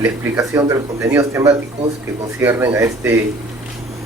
la explicación de los contenidos temáticos que conciernen a este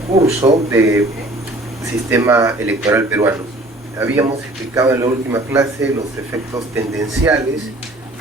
curso de sistema electoral peruano. Habíamos explicado en la última clase los efectos tendenciales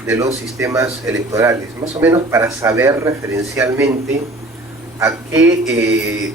de los sistemas electorales, más o menos para saber referencialmente a qué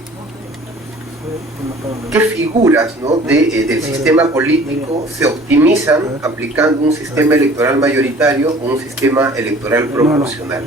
figuras, ¿no?, del sistema político se optimizan aplicando un sistema electoral mayoritario o un sistema electoral proporcional.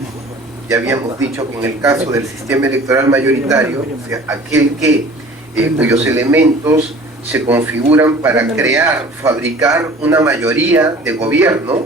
Ya habíamos dicho que en el caso del sistema electoral mayoritario, o sea, aquel cuyos elementos se configuran para crear, fabricar una mayoría de gobierno,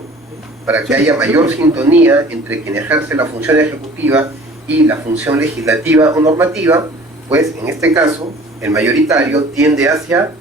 para que haya mayor sintonía entre quien ejerce la función ejecutiva y la función legislativa o normativa, pues en este caso el mayoritario tiende hacia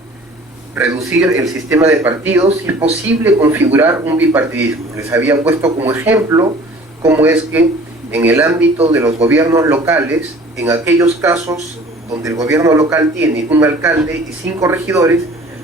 reducir el sistema de partidos y es posible configurar un bipartidismo. Les había puesto como ejemplo cómo es que en el ámbito de los gobiernos locales, en aquellos casos donde el gobierno local tiene un alcalde y 5 regidores,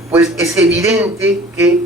pues es evidente que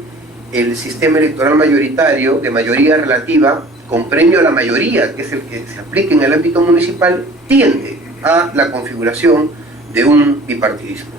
el sistema electoral mayoritario de mayoría relativa, con premio a la mayoría, que es el que se aplica en el ámbito municipal, tiende a la configuración de un bipartidismo.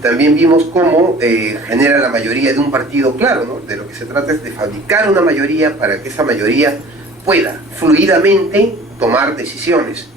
También vimos cómo genera la mayoría de un partido claro, ¿no? De lo que se trata es de fabricar una mayoría para que esa mayoría pueda fluidamente tomar decisiones.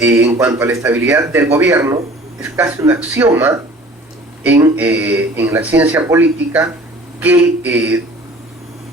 En cuanto a la estabilidad del gobierno, es casi un axioma en la ciencia política que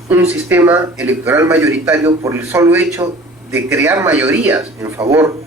un sistema electoral mayoritario, por el solo hecho de crear mayorías en favor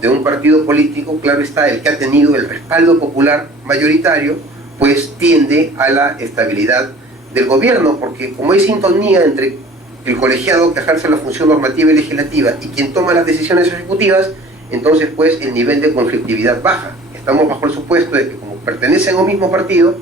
de un partido político, claro está, el que ha tenido el respaldo popular mayoritario, pues tiende a la estabilidad del gobierno, porque como hay sintonía entre el colegiado que ejerce la función normativa y legislativa y quien toma las decisiones ejecutivas, entonces pues el nivel de conflictividad baja. Estamos bajo el supuesto de que como pertenecen a un mismo partido,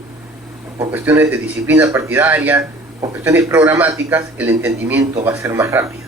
por cuestiones de disciplina partidaria, por cuestiones programáticas, el entendimiento va a ser más rápido.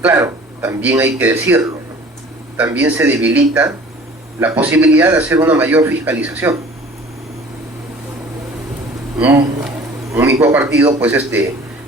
Claro, también hay que decirlo, ¿no? También se debilita la posibilidad de hacer una mayor fiscalización. Un mismo partido pues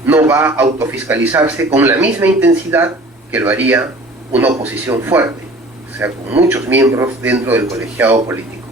no va a autofiscalizarse con la misma intensidad que lo haría una oposición fuerte, o sea, con muchos miembros dentro del colegiado político.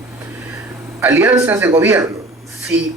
Alianzas de gobierno. Si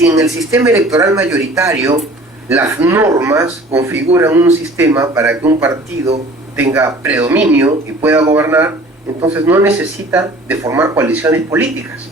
en el sistema electoral mayoritario las normas configuran un sistema para que un partido tenga predominio y pueda gobernar, entonces no necesita de formar coaliciones políticas,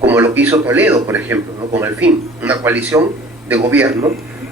como lo que hizo Toledo, por ejemplo, ¿no?, con el fin, una coalición de gobierno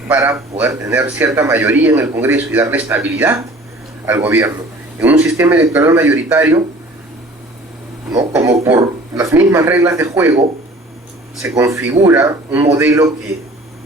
para poder tener cierta mayoría en el Congreso y darle estabilidad al gobierno. En un sistema electoral mayoritario, ¿no?, como por las mismas reglas de juego, se configura un modelo que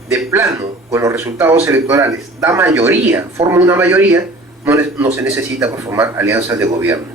de plano, con los resultados electorales, da mayoría, forma una mayoría, no se necesita por formar alianzas de gobierno.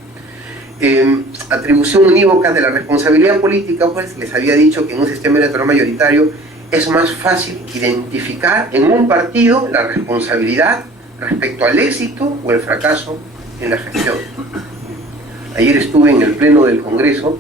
Atribución unívoca de la responsabilidad política, pues les había dicho que en un sistema electoral mayoritario es más fácil identificar en un partido la responsabilidad respecto al éxito o el fracaso en la gestión. Ayer estuve en el pleno del Congreso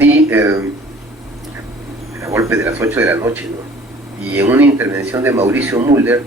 y a golpe de las 8 de la noche, ¿no?, y en una intervención de Mauricio Mulder,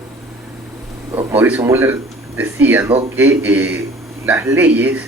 ¿no?, Mauricio Mulder decía, ¿no?, que las leyes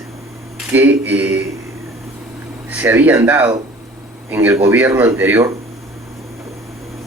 que se habían dado en el gobierno anterior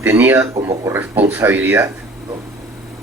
tenía como corresponsabilidad, ¿no?,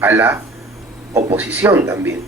a la oposición también,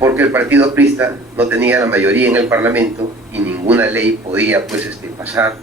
porque el partido aprista no tenía la mayoría en el Parlamento y ninguna ley podía pues pasar,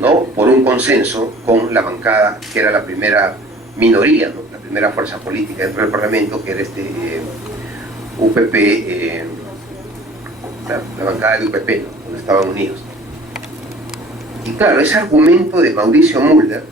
¿no?, por un consenso con la bancada que era la primera minoría, ¿no?, la primera fuerza política dentro del Parlamento, que era UPP, la bancada de UPP, ¿no?, donde estaban unidos. Y claro, ese argumento de Mauricio Mulder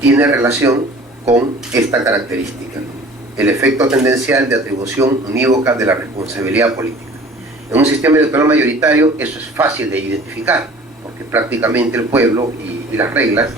tiene relación con esta característica, ¿no?, el efecto tendencial de atribución unívoca de la responsabilidad política. En un sistema electoral mayoritario eso es fácil de identificar, porque prácticamente el pueblo y las reglas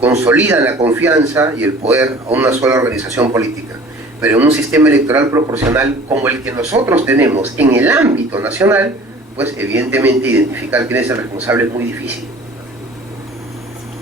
consolidan la confianza y el poder a una sola organización política. Pero en un sistema electoral proporcional como el que nosotros tenemos en el ámbito nacional, pues evidentemente identificar quién es el responsable es muy difícil.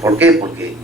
¿Por qué? Porque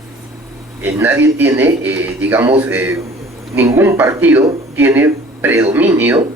nadie tiene, digamos, ningún partido tiene predominio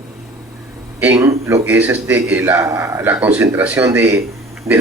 en lo que es la concentración de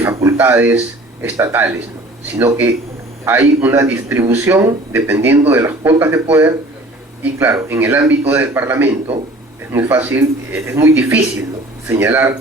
facultades estatales, ¿no? Sino que hay una distribución dependiendo de las cuotas de poder. Y claro, en el ámbito del Parlamento es muy difícil, ¿no?, señalar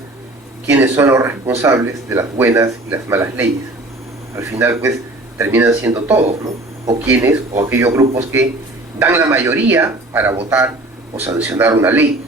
quiénes son los responsables de las buenas y las malas leyes. Al final pues terminan siendo todos, ¿no?, o aquellos grupos que dan la mayoría para votar o sancionar una ley.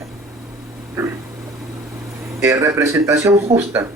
Representación justa.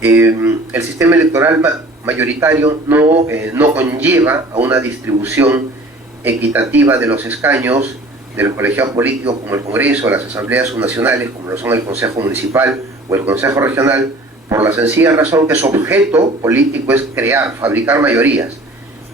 El sistema electoral mayoritario no conlleva a una distribución equitativa de los escaños de los colegiados políticos, como el Congreso, las asambleas subnacionales, como lo son el Consejo Municipal o el Consejo Regional, por la sencilla razón que su objeto político es fabricar mayorías,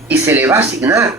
y se le va a asignar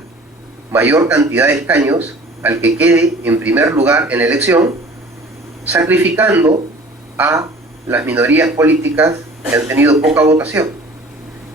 mayor cantidad de escaños al que quede en primer lugar en la elección, sacrificando a las minorías políticas que han tenido poca votación.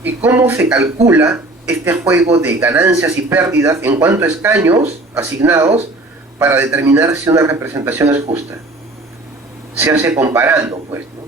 ¿Y cómo se calcula este juego de ganancias y pérdidas en cuanto a escaños asignados para determinar si una representación es justa? Se hace comparando, pues, ¿no?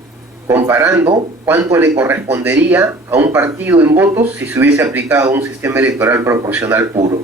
Comparando cuánto le correspondería a un partido en votos si se hubiese aplicado un sistema electoral proporcional puro.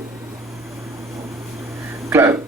Claro,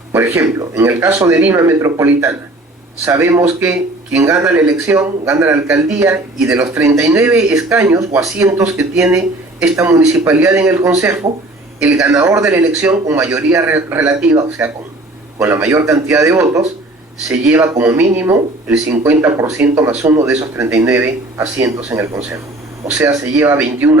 por ejemplo, en el caso de Lima Metropolitana, sabemos que quien gana la elección, gana la alcaldía, y de los 39 escaños o asientos que tiene esta municipalidad en el Consejo, el ganador de la elección con mayoría relativa, o sea, con la mayor cantidad de votos, se lleva como mínimo el 50% más uno de esos 39 asientos en el Consejo. O sea, se lleva 21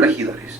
regidores.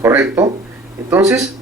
¿Correcto? Entonces,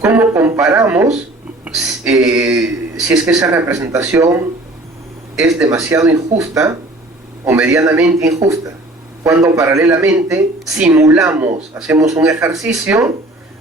¿cómo comparamos si es que esa representación es demasiado injusta o medianamente injusta? Cuando paralelamente hacemos un ejercicio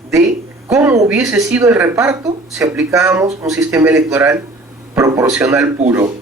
de cómo hubiese sido el reparto si aplicábamos un sistema electoral proporcional puro.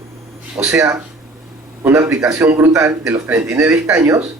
O sea, una aplicación brutal de los 39 escaños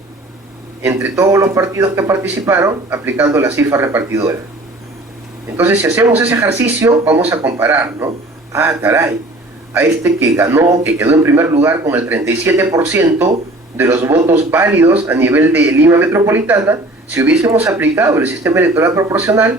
entre todos los partidos que participaron, aplicando la cifra repartidora. Entonces, si hacemos ese ejercicio, vamos a comparar, ¿no? Ah, caray, a este que ganó, que quedó en primer lugar con el 37% de los votos válidos a nivel de Lima Metropolitana, si hubiésemos aplicado el sistema electoral proporcional,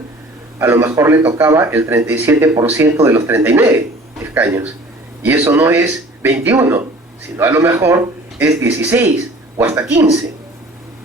a lo mejor le tocaba el 37% de los 39 escaños. Y eso no es 21, sino a lo mejor es 16 o hasta 15,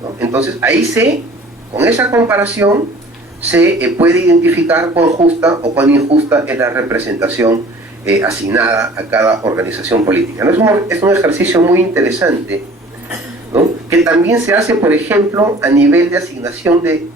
¿no? Entonces, ahí con esa comparación, se puede identificar cuán justa o cuán injusta es la representación asignada a cada organización política, ¿no? Es un ejercicio muy interesante, ¿no?, que también se hace, por ejemplo, a nivel de asignación de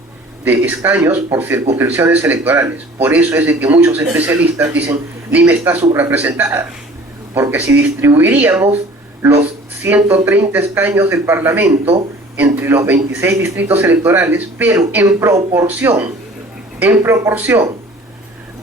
escaños por circunscripciones electorales. Por eso es de que muchos especialistas dicen Lima está subrepresentada, porque si distribuiríamos los 130 escaños del Parlamento entre los 26 distritos electorales, pero en proporción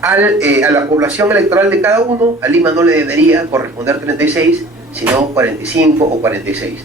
a la población electoral de cada uno, a Lima no le debería corresponder 36, sino 45 o 46.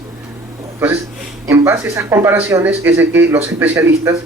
Entonces, en base a esas comparaciones es de que los especialistas,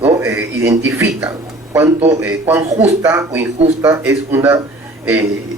¿no?, identifican cuán justa o injusta es una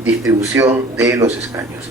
distribución de los escaños.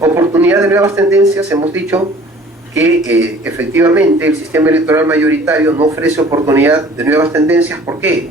Oportunidad de nuevas tendencias, hemos dicho que efectivamente el sistema electoral mayoritario no ofrece oportunidad de nuevas tendencias. ¿Por qué?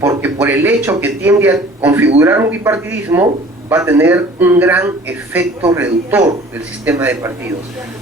Porque por el hecho que tiende a configurar un bipartidismo, va a tener un gran efecto reductor del sistema de partidos.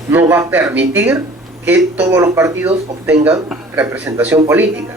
No va a permitir que todos los partidos obtengan representación política.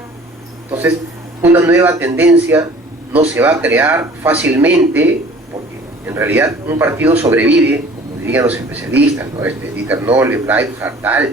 Entonces, una nueva tendencia no se va a crear fácilmente, porque en realidad un partido sobrevive, como dirían los especialistas, ¿no?, Dieter Nolle, Bleibhardt, tal.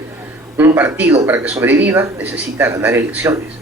Un partido, para que sobreviva, necesita ganar elecciones,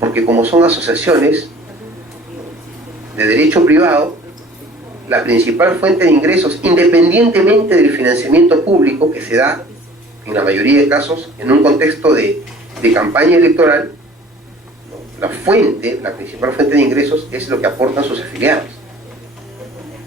porque como son asociaciones de derecho privado, la principal fuente de ingresos, independientemente del financiamiento público que se da en la mayoría de casos en un contexto de campaña electoral, la principal fuente de ingresos es lo que aportan sus afiliados.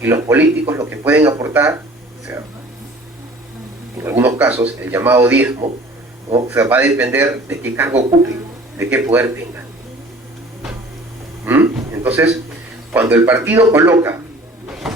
Y los políticos lo que pueden aportar, o sea, en algunos casos el llamado diezmo, ¿no?, o sea, va a depender de qué cargo ocupe, de qué poder tenga. Entonces, cuando el partido coloca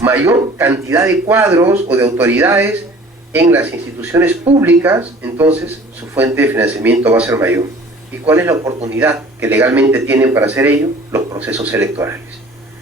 mayor cantidad de cuadros o de autoridades en las instituciones públicas, entonces su fuente de financiamiento va a ser mayor. ¿Y cuál es la oportunidad que legalmente tienen para hacer ello? Los procesos electorales.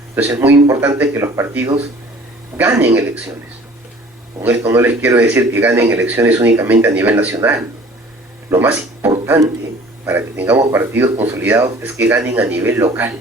Entonces es muy importante que los partidos ganen elecciones. Con esto no les quiero decir que ganen elecciones únicamente a nivel nacional. Lo más importante para que tengamos partidos consolidados es que ganen a nivel local.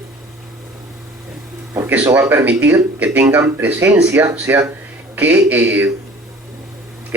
Porque eso va a permitir que tengan presencia, o sea, que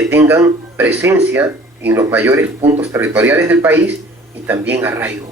tengan presencia en los mayores puntos territoriales del país y también arraigo.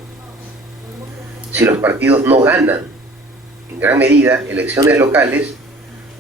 Si los partidos no ganan, en gran medida, elecciones locales,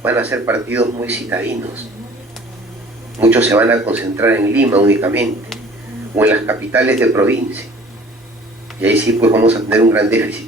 van a ser partidos muy citadinos. Muchos se van a concentrar en Lima únicamente, o en las capitales de provincia. Y ahí sí pues vamos a tener un gran déficit.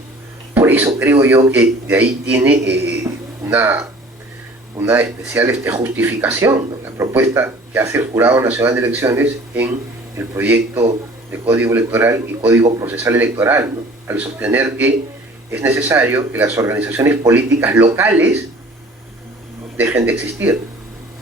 Por eso creo yo que de ahí tiene una especial justificación, ¿no? La propuesta que hace el Jurado Nacional de Elecciones en el proyecto de Código Electoral y Código Procesal Electoral, ¿no? Al sostener que es necesario que las organizaciones políticas locales dejen de existir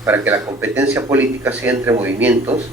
para que la competencia política sea entre movimientos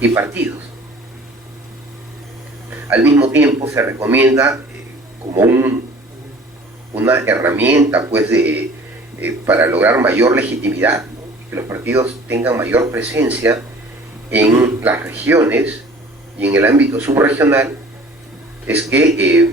y partidos. Al mismo tiempo se recomienda como una herramienta pues para lograr mayor legitimidad, ¿no? Que los partidos tengan mayor presencia en las regiones y en el ámbito subregional, es que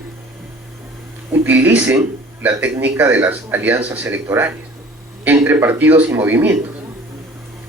utilicen la técnica de las alianzas electorales, ¿no? Entre partidos y movimientos,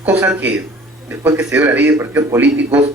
cosa que después que se dio la ley de partidos políticos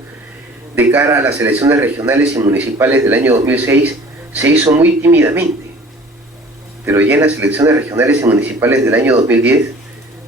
de cara a las elecciones regionales y municipales del año 2006 se hizo muy tímidamente, pero ya en las elecciones regionales y municipales del año 2010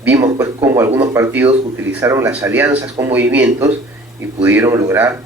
vimos pues cómo algunos partidos utilizaron las alianzas con movimientos y pudieron lograr,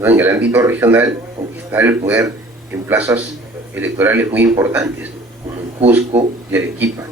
¿no?, en el ámbito regional conquistar el poder en plazas electorales muy importantes, ¿no?, como en Cusco y Arequipa.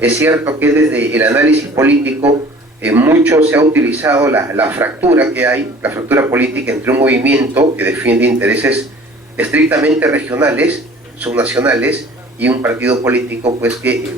Es cierto que desde el análisis político mucho se ha utilizado la fractura que hay, la fractura política entre un movimiento que defiende intereses estrictamente regionales, subnacionales, y un partido político pues que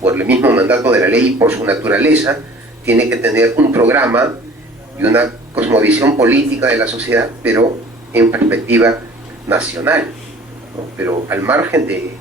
por el mismo mandato de la ley y por su naturaleza tiene que tener un programa y una cosmovisión política de la sociedad, pero en perspectiva nacional, ¿no? Pero al margen de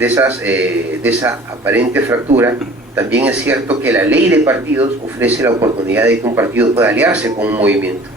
esa aparente fractura, también es cierto que la ley de partidos ofrece la oportunidad de que un partido pueda aliarse con un movimiento.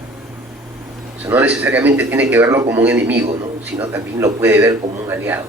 O sea, no necesariamente tiene que verlo como un enemigo, ¿no?, sino también lo puede ver como un aliado.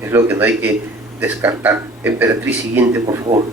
Es lo que no hay que descartar. Emperatriz siguiente, por favor.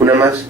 Una más.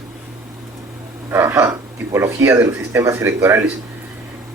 Ajá, tipología de los sistemas electorales.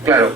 Claro,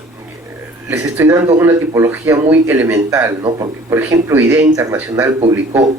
les estoy dando una tipología muy elemental, ¿no? Porque, por ejemplo, Idea Internacional publicó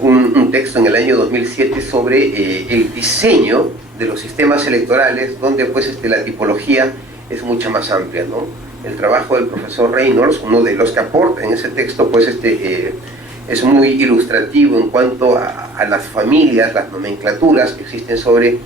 un texto en el año 2007 sobre el diseño de los sistemas electorales, donde pues la tipología es mucho más amplia, ¿no? El trabajo del profesor Reynolds, uno de los que aporta en ese texto, pues es muy ilustrativo en cuanto a las familias, las nomenclaturas que existen sobre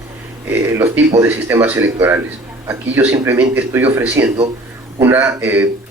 los tipos de sistemas electorales. Aquí yo simplemente estoy ofreciendo una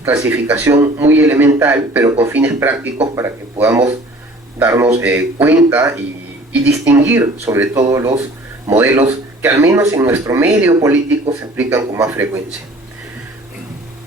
clasificación muy elemental, pero con fines prácticos para que podamos darnos cuenta y distinguir sobre todo los modelos que al menos en nuestro medio político se aplican con más frecuencia.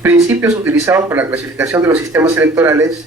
Principios utilizados para la clasificación de los sistemas electorales,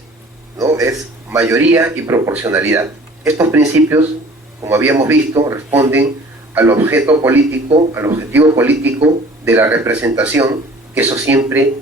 ¿no?, es mayoría y proporcionalidad. Estos principios, como habíamos visto, responden al objeto político, al objetivo político de la representación, que eso siempre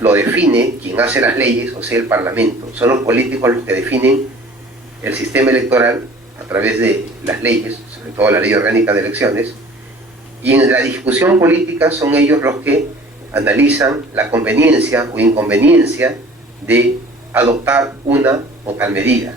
lo define quien hace las leyes, o sea, el Parlamento. Son los políticos los que definen el sistema electoral a través de las leyes, sobre todo la Ley Orgánica de Elecciones, y en la discusión política son ellos los que analizan la conveniencia o inconveniencia de adoptar una o tal medida.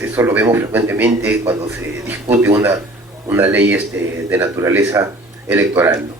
Eso lo vemos frecuentemente cuando se discute una ley de naturaleza electoral, ¿no?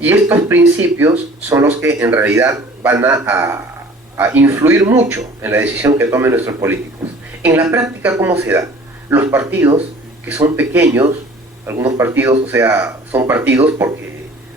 Y estos principios son los que en realidad van a influir mucho en la decisión que tomen nuestros políticos. En la práctica, ¿cómo se da? Los partidos, que son pequeños, algunos partidos, o sea, son partidos porque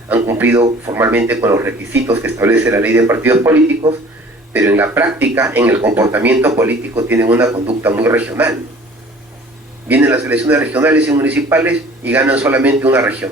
han cumplido formalmente con los requisitos que establece la ley de partidos políticos, pero en la práctica, en el comportamiento político, tienen una conducta muy regional. Vienen las elecciones regionales y municipales y ganan solamente una región.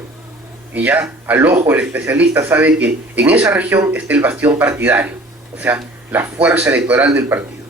Y ya al ojo el especialista sabe que en esa región está el bastión partidario, o sea, la fuerza electoral del partido.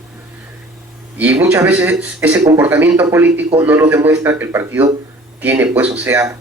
Y muchas veces ese comportamiento político no nos demuestra que el partido tiene, pues, o sea,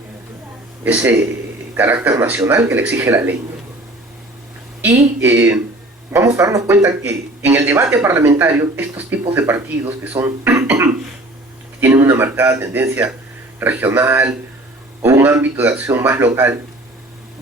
ese carácter nacional que le exige la ley. Y vamos a darnos cuenta que en el debate parlamentario, estos tipos de partidos que son que tienen una marcada tendencia regional o un ámbito de acción más local,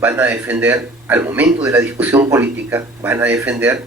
van a defender, al momento de la discusión política, van a defender,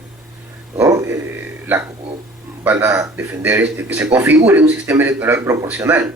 ¿no?, van a defender que se configure un sistema electoral proporcional,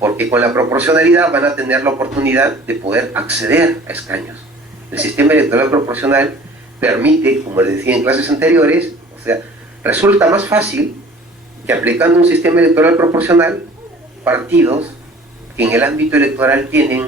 porque con la proporcionalidad van a tener la oportunidad de poder acceder a escaños. El sistema electoral proporcional permite, como les decía en clases anteriores, o sea, resulta más fácil que aplicando un sistema electoral proporcional, partidos que en el ámbito electoral tienen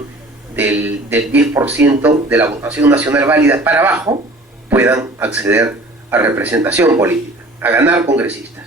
del 10% de la votación nacional válida para abajo, puedan acceder a representación política, a ganar congresistas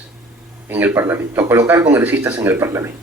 en el Parlamento, a colocar congresistas en el Parlamento.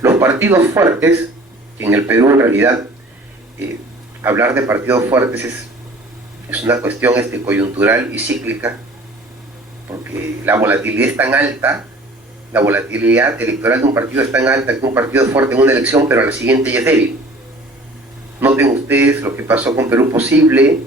Los partidos fuertes, que en el Perú en realidad hablar de partidos fuertes es una cuestión coyuntural y cíclica, porque la volatilidad es tan alta, la volatilidad electoral de un partido es tan alta que un partido es fuerte en una elección, pero a la siguiente ya es débil. Noten ustedes lo que pasó con Perú Posible,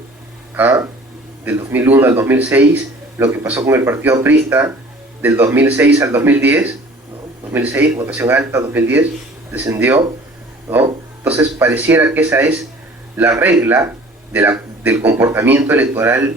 del 2001 al 2006, lo que pasó con el partido aprista del 2006 al 2010, ¿no? 2006, votación alta, 2010, descendió, ¿no? Entonces pareciera que esa es la regla del comportamiento electoral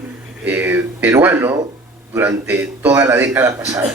peruano durante toda la década pasada.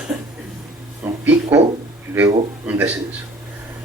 Un pico y luego un descenso,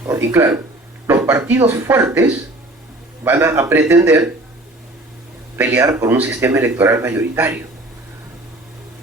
¿no? Y claro, los partidos fuertes van a pretender pelear por un sistema electoral mayoritario,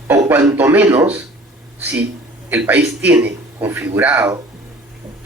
o cuanto menos, si el país tiene configurado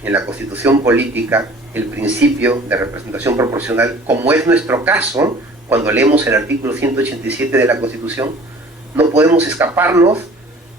en la constitución política el principio de representación proporcional, como es nuestro caso cuando leemos el artículo 187 de la Constitución, no podemos escaparnos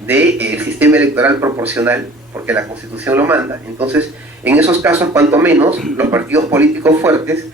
del sistema electoral proporcional, porque la Constitución lo manda. Entonces, en esos casos, cuanto menos, los partidos políticos fuertes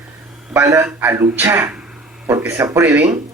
van a luchar porque se aprueben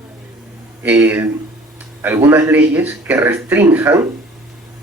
algunas leyes que restrinjan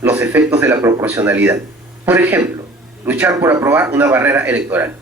los efectos de la proporcionalidad. Por ejemplo, luchar por aprobar una barrera electoral.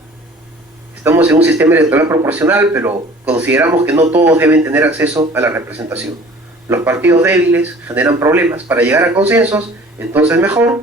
Estamos en un sistema electoral proporcional, pero consideramos que no todos deben tener acceso a la representación. Los partidos débiles generan problemas para llegar a consensos, entonces mejor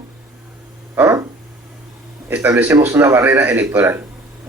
establecemos una barrera electoral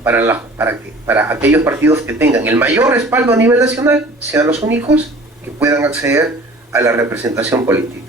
para aquellos partidos que tengan el mayor respaldo a nivel nacional, sean los únicos que puedan acceder a la representación política.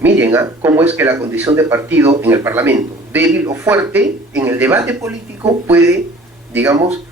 Miren cómo es que la condición de partido en el Parlamento, débil o fuerte, en el debate político puede, digamos,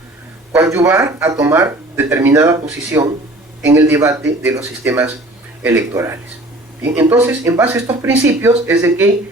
coadyuvar a tomar determinada posición en el debate de los sistemas electorales. ¿Bien? Entonces, en base a estos principios es de que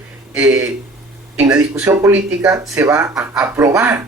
en la discusión política se va a aprobar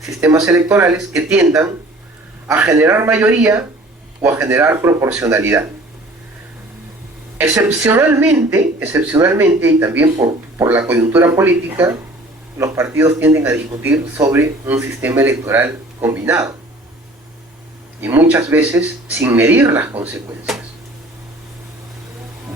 sistemas electorales que tiendan a generar mayoría o a generar proporcionalidad. Excepcionalmente, y también por la coyuntura política, los partidos tienden a discutir sobre un sistema electoral combinado, y muchas veces sin medir las consecuencias.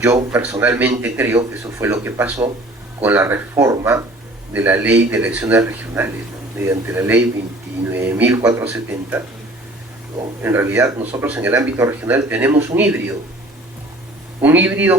Yo personalmente creo que eso fue lo que pasó con la reforma de la ley de elecciones regionales, ¿no? Mediante la ley 29.470, ¿no? En realidad nosotros en el ámbito regional tenemos un híbrido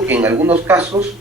que en algunos casos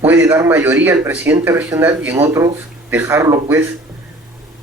puede dar mayoría al presidente regional y en otros dejarlo pues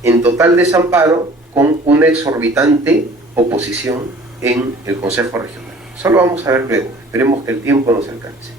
en total desamparo con una exorbitante oposición en el Consejo Regional. Eso lo vamos a ver luego, esperemos que el tiempo nos alcance.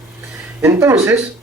Entonces,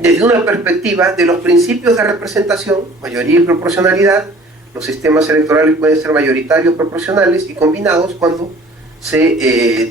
desde una perspectiva de los principios de representación, mayoría y proporcionalidad, los sistemas electorales pueden ser mayoritarios, proporcionales y combinados cuando se,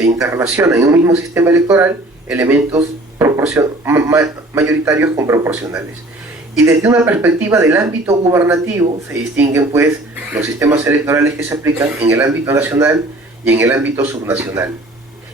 interrelacionan en un mismo sistema electoral elementos mayoritarios con proporcionales. Y desde una perspectiva del ámbito gubernativo se distinguen pues los sistemas electorales que se aplican en el ámbito nacional y en el ámbito subnacional.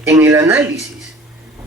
En el análisis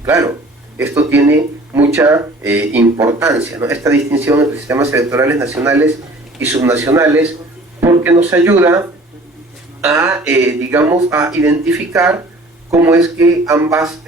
Claro, esto tiene mucha importancia, ¿no? Esta distinción entre sistemas electorales nacionales y subnacionales, porque nos ayuda a, digamos, a identificar cómo es que ambos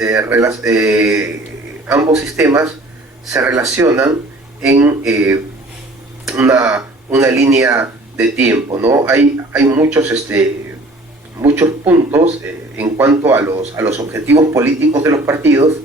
sistemas se relacionan en una línea de tiempo, ¿no? Hay muchos puntos en cuanto a los objetivos políticos de los partidos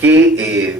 que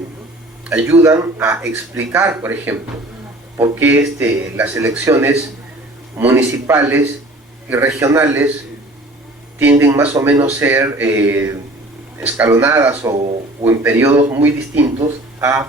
ayudan a explicar, por ejemplo, por qué las elecciones municipales y regionales tienden más o menos a ser escalonadas o en periodos muy distintos a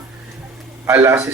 las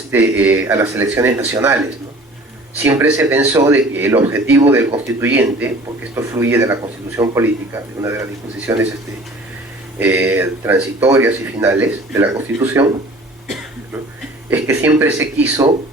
elecciones nacionales, ¿no? Siempre se pensó de que el objetivo del constituyente, porque esto fluye de la constitución política, de una de las disposiciones transitorias y finales de la constitución, ¿no?, es que siempre se quiso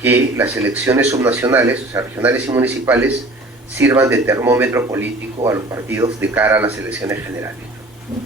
que las elecciones subnacionales, o sea, regionales y municipales, sirvan de termómetro político a los partidos de cara a las elecciones generales, ¿no?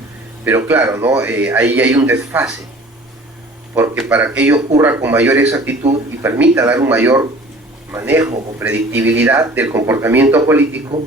Pero claro, ¿no? Ahí hay un desfase, porque para que ello ocurra con mayor exactitud y permita dar un mayor manejo o predictibilidad del comportamiento político,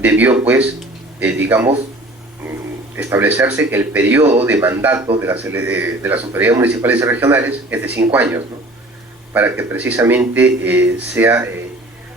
debió, pues, digamos, establecerse que el periodo de mandato de las autoridades municipales y regionales es de 5 años, ¿no?, para que precisamente sea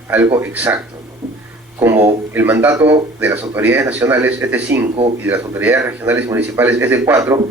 algo exacto, ¿no? Como el mandato de las autoridades nacionales es de 5 y de las autoridades regionales y municipales es de 4,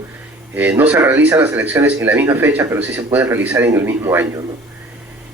no se realizan las elecciones en la misma fecha, pero sí se pueden realizar en el mismo año, ¿no?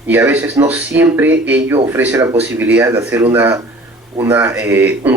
Y a veces no siempre ello ofrece la posibilidad de hacer un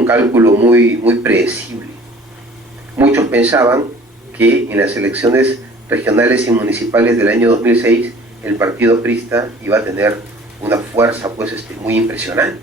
cálculo muy predecible. Muchos pensaban que en las elecciones regionales y municipales del año 2006 el partido prista iba a tener una fuerza, pues, muy impresionante.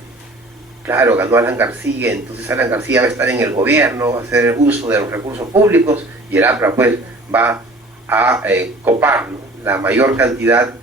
Claro, ganó Alan García, entonces Alan García va a estar en el gobierno, va a hacer uso de los recursos públicos y el APRA, pues, va a copar, ¿no?, la mayor cantidad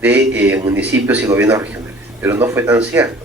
de municipios y gobiernos regionales. Pero no fue tan cierto.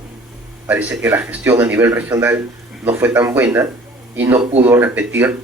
Parece que la gestión a nivel regional no fue tan buena y no pudo repetir,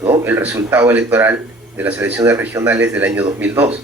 ¿no?, el resultado electoral de las elecciones regionales del año 2002,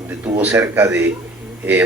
donde tuvo cerca de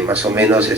más o menos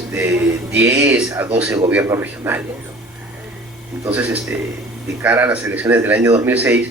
10 a 12 gobiernos regionales, ¿no? Entonces, de cara a las elecciones del año 2006,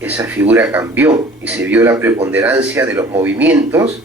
esa figura cambió y se vio la preponderancia de los movimientos,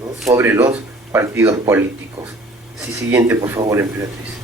¿no?, sobre los partidos políticos. Sí, siguiente, por favor, emperatriz.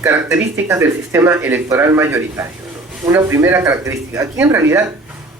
Características del sistema electoral mayoritario, ¿no? Una primera característica. Aquí en realidad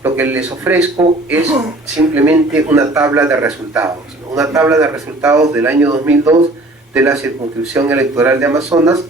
lo que les ofrezco es simplemente una tabla de resultados, ¿no?, una tabla de resultados del año 2002 de la circunscripción electoral de Amazonas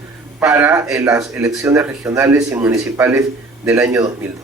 para las elecciones regionales y municipales del año 2002.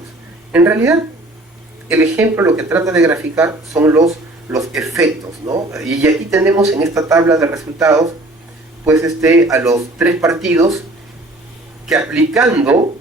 En realidad, el ejemplo lo que trata de graficar son los efectos, ¿no? Y aquí tenemos en esta tabla de resultados, pues, a los 3 partidos que, aplicando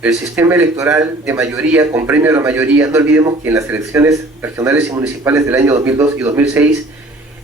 el sistema electoral de mayoría, con premio a la mayoría, no olvidemos que en las elecciones regionales y municipales del año 2002 y 2006,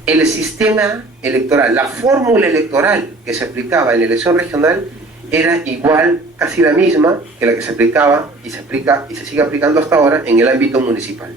el sistema electoral, la fórmula electoral que se aplicaba en la elección regional era igual, casi la misma que la que se aplicaba y se aplica y se sigue aplicando hasta ahora en el ámbito municipal.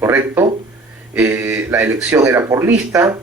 ¿Correcto? La elección era por lista,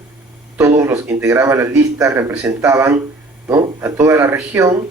todos los que integraban las listas representaban, ¿no?, a toda la región,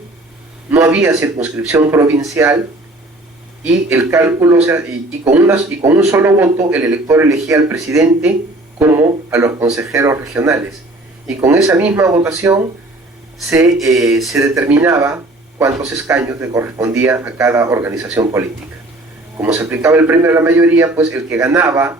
no había circunscripción provincial y el cálculo, o sea, y con un solo voto el elector elegía al presidente como a los consejeros regionales, y con esa misma votación se determinaba cuántos escaños le correspondía a cada organización política. Como se aplicaba el premio a la mayoría, pues el que ganaba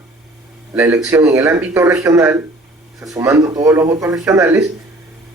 la elección en el ámbito regional, o sea, sumando todos los votos regionales,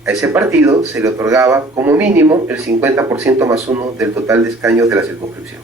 a ese partido se le otorgaba como mínimo el 50% más 1 del total de escaños de la circunscripción.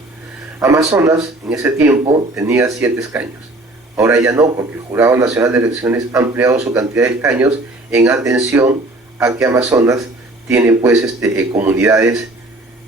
Amazonas en ese tiempo tenía 7 escaños. Ahora ya no, porque el Jurado Nacional de Elecciones ha ampliado su cantidad de escaños en atención a que Amazonas tiene, pues, comunidades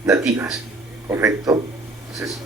nativas, ¿correcto? Entonces,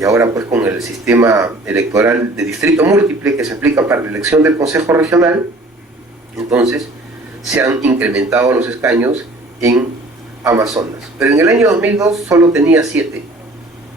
y ahora, pues, con el sistema electoral de distrito múltiple que se aplica para la elección del Consejo Regional, entonces se han incrementado los escaños en Amazonas. Pero en el año 2002 solo tenía 7,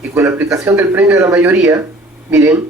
y con la aplicación del premio de la mayoría Miren,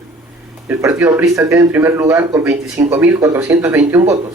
el partido aprista queda en primer lugar con 25.421 votos.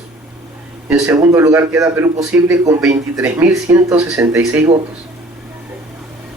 En segundo lugar queda Perú Posible con 23.166 votos.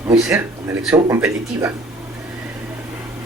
Muy cerca, una elección competitiva.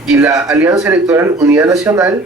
Y la Alianza Electoral Unidad Nacional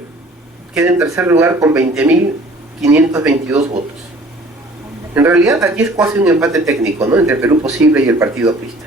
queda en tercer lugar con 20.522 votos. En realidad aquí es casi un empate técnico, ¿no?, entre Perú Posible y el partido aprista.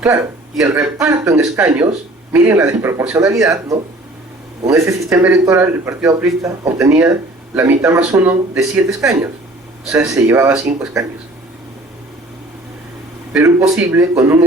Claro, y el reparto en escaños, miren la desproporcionalidad, ¿no? Con ese sistema electoral el partido aprista obtenía la mitad más uno de 7 escaños, o sea, se llevaba 5 escaños. Perú Posible con los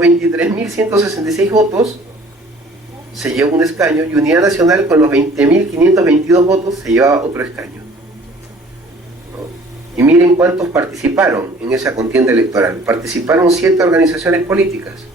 23.166 votos se lleva un escaño, y Unidad Nacional con los 20.522 votos se llevaba otro escaño. Y miren cuántos participaron en esa contienda electoral. Participaron 7 organizaciones políticas.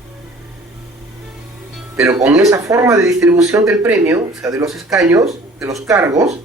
Pero con esa forma de distribución del premio, o sea, de los escaños, de los cargos,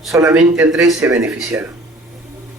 solamente 3 se beneficiaron.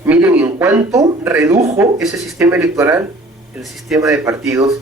Miren en cuánto redujo ese sistema electoral el sistema de partidos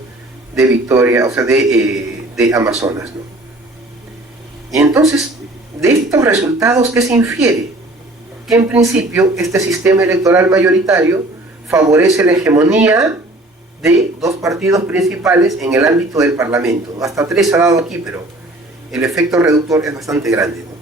de Victoria, o sea, de Amazonas, ¿no? Y entonces, de estos resultados, ¿qué se infiere? Que en principio este sistema electoral mayoritario favorece la hegemonía de 2 partidos principales en el ámbito del Parlamento. Hasta 3 ha dado aquí, pero el efecto reductor es bastante grande, ¿no?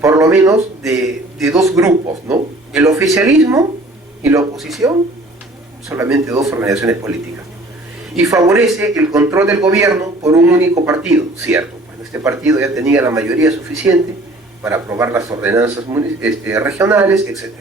Por lo menos de 2 grupos, ¿no? El oficialismo y la oposición, solamente 2 organizaciones políticas. Y favorece el control del gobierno por un único partido, cierto. Bueno, este partido ya tenía la mayoría suficiente para aprobar las ordenanzas regionales, etc.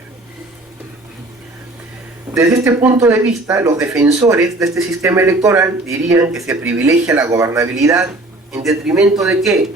Desde este punto de vista, los defensores de este sistema electoral dirían que se privilegia la gobernabilidad en detrimento ¿de qué?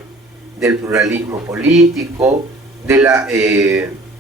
Del pluralismo político, de la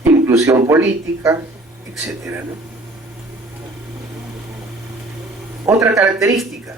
inclusión política, etc., ¿no? Otra característica: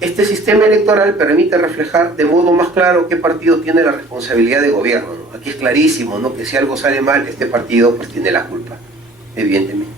este sistema electoral permite reflejar de modo más claro qué partido tiene la responsabilidad de gobierno, ¿no? Aquí es clarísimo, ¿no?, que si algo sale mal, este partido pues tiene la culpa, evidentemente.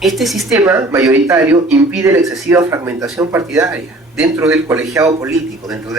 Este sistema mayoritario impide la excesiva fragmentación partidaria dentro del colegiado político, dentro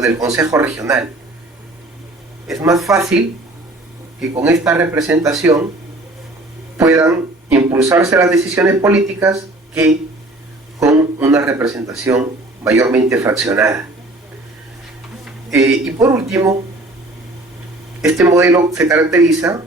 del Consejo Regional. Es más fácil que con esta representación puedan impulsarse las decisiones políticas que con una representación mayormente fraccionada. Y por último, este modelo se caracteriza,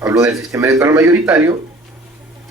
hablo del sistema electoral mayoritario,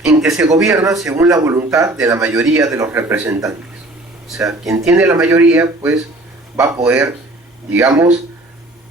en que se gobierna según la voluntad de la mayoría de los representantes. O sea, quien tiene la mayoría, pues, va a poder, digamos,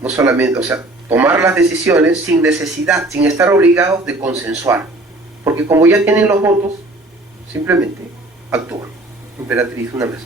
no solamente, o sea, tomar las decisiones sin necesidad, sin estar obligados de consensuar. Porque como ya tienen los votos, simplemente actúan. Emperatriz, una más.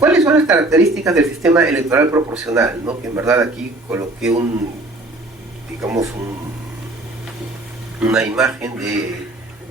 ¿Cuáles son las características del sistema electoral proporcional, ¿no? Que en verdad aquí coloqué una imagen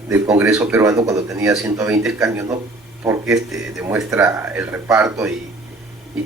del Congreso peruano cuando tenía 120 escaños, ¿no? Porque demuestra el reparto y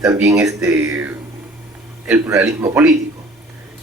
también el pluralismo político.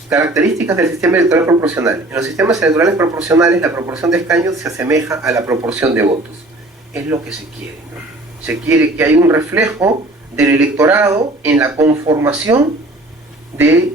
Características del sistema electoral proporcional. En los sistemas electorales proporcionales, la proporción de escaños se asemeja a la proporción de votos. Es lo que se quiere, ¿no? Se quiere que haya un reflejo del electorado en la conformación de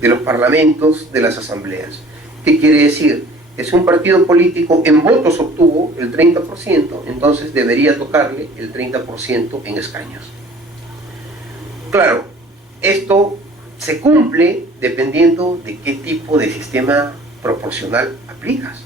los parlamentos, de las asambleas. ¿Qué quiere decir? Que si un partido político en votos obtuvo el 30%, entonces debería tocarle el 30% en escaños. Claro, esto se cumple dependiendo de qué tipo de sistema proporcional aplicas.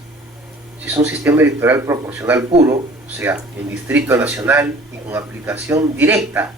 Si es un sistema electoral proporcional puro, o sea, en Distrito Nacional y con aplicación directa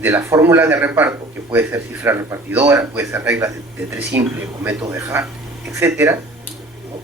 de la fórmula de reparto, que puede ser cifra repartidora, puede ser reglas de 3 simple o métodos de Hart, etc. ¿no?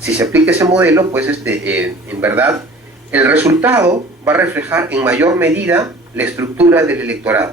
Si se aplica ese modelo, pues en verdad el resultado va a reflejar en mayor medida la estructura del electorado.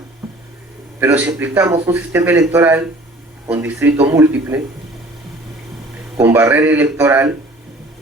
Pero si aplicamos un sistema electoral con distrito múltiple, con barrera electoral,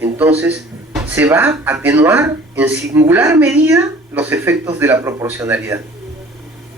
entonces se va a atenuar en singular medida los efectos de la proporcionalidad.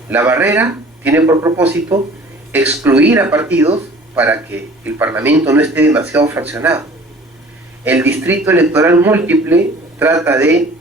La barrera tiene por propósito excluir a partidos para que el Parlamento no esté demasiado fraccionado. El distrito electoral múltiple trata de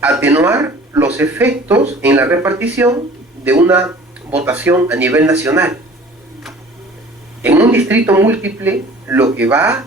atenuar los efectos en la repartición de una votación a nivel nacional. En un distrito múltiple, lo que va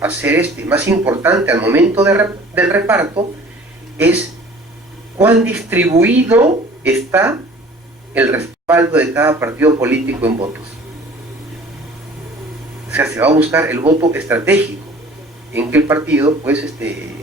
a ser más importante al momento del reparto es cuán distribuido está el respaldo de cada partido político en votos. O sea, se va a buscar el voto estratégico en que el partido pues,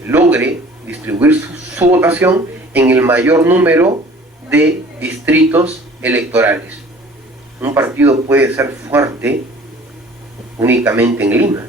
logre distribuir su votación en el mayor número de distritos electorales. Un partido puede ser fuerte únicamente en Lima.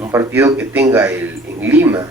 Un partido que tenga en Lima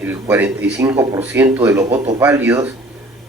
el 45% de los votos válidos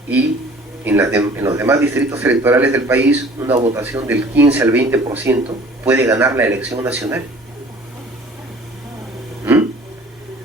y en los demás distritos electorales del país una votación del 15 al 20% puede ganar la elección nacional.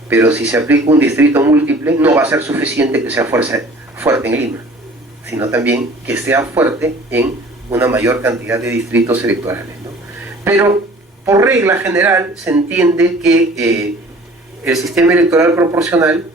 Pero si se aplica un distrito múltiple, no va a ser suficiente que sea fuerte en Lima, sino también que sea fuerte en una mayor cantidad de distritos electorales, ¿no? Pero por regla general se entiende que el sistema electoral proporcional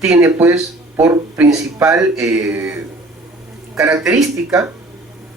tiene pues por principal característica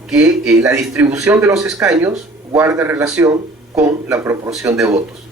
que la distribución de los escaños guarda relación con la proporción de votos.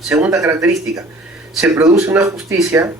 Segunda característica, se produce una justicia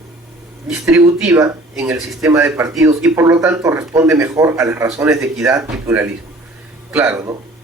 distributiva en el sistema de partidos y por lo tanto responde mejor a las razones de equidad y pluralismo. Claro, ¿no?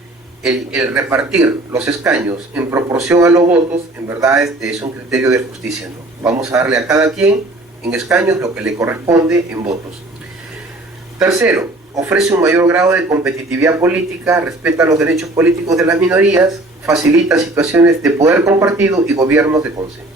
El repartir los escaños en proporción a los votos, en verdad es un criterio de justicia, ¿no? Vamos a darle a cada quien en escaños lo que le corresponde en votos. Tercero, ofrece un mayor grado de competitividad política, respeta los derechos políticos de las minorías, facilita situaciones de poder compartido y gobiernos de consenso.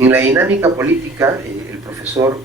En la dinámica política, el profesor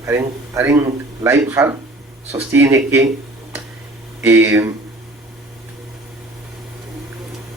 Arendt Leibhardt sostiene que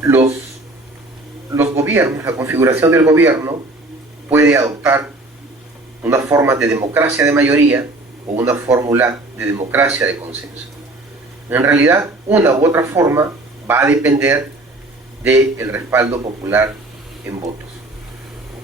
los gobiernos, la configuración del gobierno puede adoptar una forma de democracia de mayoría o una fórmula de democracia de consenso. En realidad, una u otra forma va a depender del respaldo popular en votos.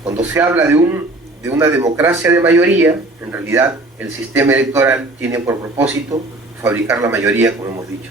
Cuando se habla de una democracia de mayoría, en realidad el sistema electoral tiene por propósito fabricar la mayoría, como hemos dicho.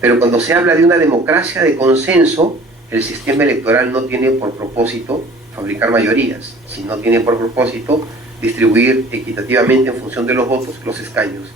Pero cuando se habla de una democracia de consenso, el sistema electoral no tiene por propósito fabricar mayorías, sino tiene por propósito distribuir equitativamente en función de los votos los escaños.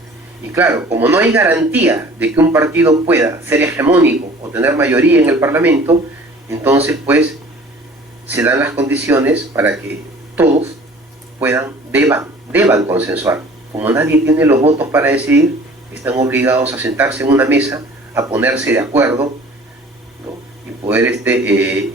Y claro, como no hay garantía de que un partido pueda ser hegemónico o tener mayoría en el Parlamento, entonces pues se dan las condiciones para que todos deban consensuar. Como nadie tiene los votos para decidir, están obligados a sentarse en una mesa, a ponerse de acuerdo, ¿no? Y poder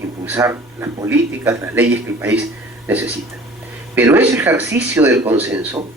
impulsar las políticas, las leyes que el país necesita. Pero ese ejercicio del consenso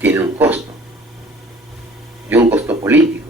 tiene un costo, y un costo político.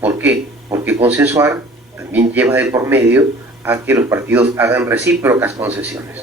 ¿Por qué? Porque consensuar también lleva de por medio a que los partidos hagan recíprocas concesiones.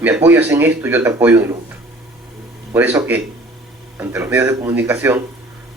Me apoyas en esto, yo te apoyo en lo otro. Por eso que, ante los medios de comunicación,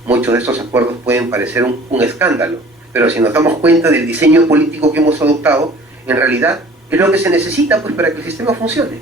muchos de estos acuerdos pueden parecer un escándalo, pero si nos damos cuenta del diseño político que hemos adoptado, en realidad es lo que se necesita pues, para que el sistema funcione.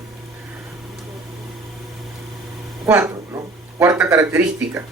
Cuarta característica,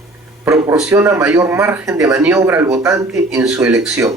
proporciona mayor margen de maniobra al votante en su elección,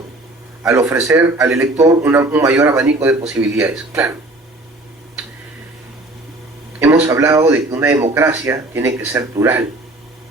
al ofrecer al elector un mayor abanico de posibilidades. Claro, hemos hablado de que una democracia tiene que ser plural,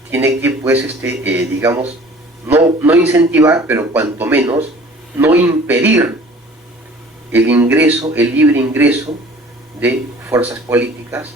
tiene que, pues, digamos, no incentivar, pero cuanto menos, no impedir el libre ingreso de fuerzas políticas,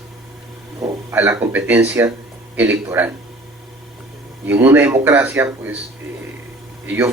¿no?, a la competencia electoral. Y en una democracia, pues, ello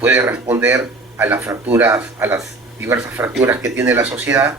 puede responder a las fracturas, a las diversas fracturas que tiene la sociedad.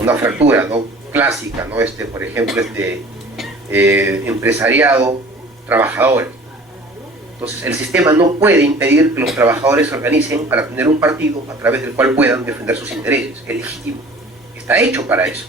Una fractura, ¿no?, clásica, ¿no?, por ejemplo, empresariado, trabajadores. Entonces, el sistema no puede impedir que los trabajadores se organicen para tener un partido a través del cual puedan defender sus intereses. Es legítimo, está hecho para eso.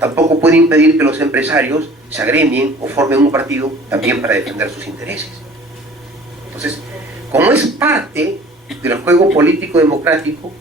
Tampoco puede impedir que los empresarios se agremien o formen un partido también para defender sus intereses. Entonces, como es parte del juego político democrático,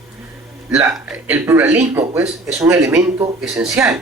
el pluralismo, pues, es un elemento esencial.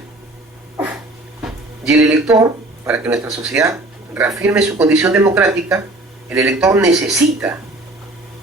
Y el elector, para que nuestra sociedad reafirme su condición democrática, el elector necesita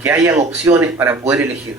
que hayan opciones para poder elegir.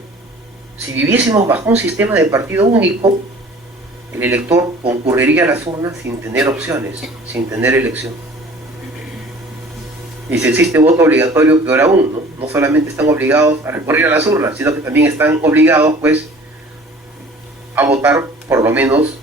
Si viviésemos bajo un sistema de partido único, el elector concurriría a las urnas sin tener opciones, sin tener elección. Y si existe voto obligatorio, peor aún, ¿no? No solamente están obligados a recurrir a las urnas, sino que también están obligados, pues, a votar por lo menos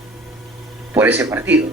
por ese partido, ¿no?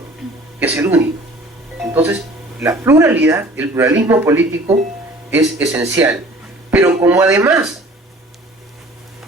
Que es el único. Entonces, la pluralidad, el pluralismo político es esencial. Pero como además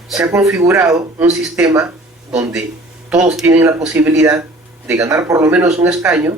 se ha configurado un sistema donde todos tienen la posibilidad de ganar por lo menos un escaño,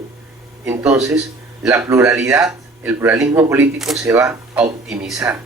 entonces la pluralidad, el pluralismo político se va a optimizar,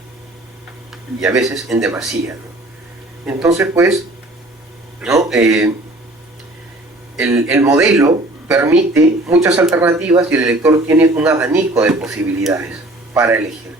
y a veces en demasía, ¿no? Entonces, pues, ¿no? El modelo permite muchas alternativas y el elector tiene un abanico de posibilidades para elegir,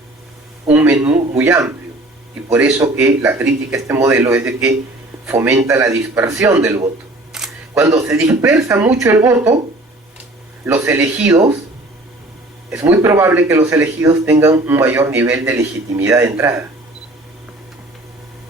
un menú muy amplio, y por eso que la crítica a este modelo es de que fomenta la dispersión del voto. Cuando se dispersa mucho el voto, los elegidos, es muy probable que los elegidos tengan un mayor nivel de legitimidad de entrada.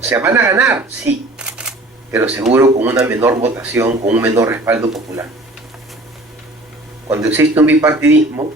O sea, van a ganar, sí, pero seguro con una menor votación, con un menor respaldo popular. Cuando existe un bipartidismo,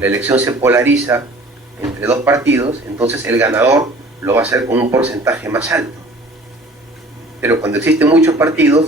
la elección se polariza entre dos partidos, entonces el ganador lo va a hacer con un porcentaje más alto. Pero cuando existen muchos partidos,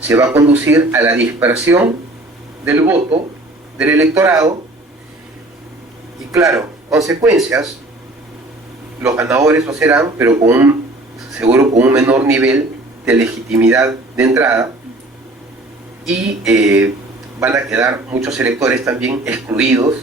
se va a conducir a la dispersión del voto del electorado, y claro, consecuencias, los ganadores lo serán, pero seguro con un menor nivel de legitimidad de entrada, y van a quedar muchos electores también excluidos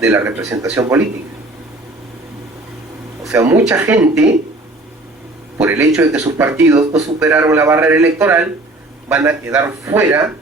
de la representación política. O sea, mucha gente, por el hecho de que sus partidos no superaron la barrera electoral, van a quedar fuera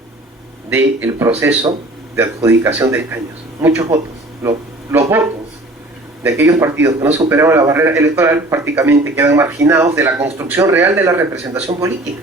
del proceso de adjudicación de escaños. Muchos votos. Los votos de aquellos partidos que no superaron la barrera electoral prácticamente quedan marginados de la construcción real de la representación política.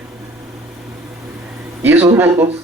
Y esos votos,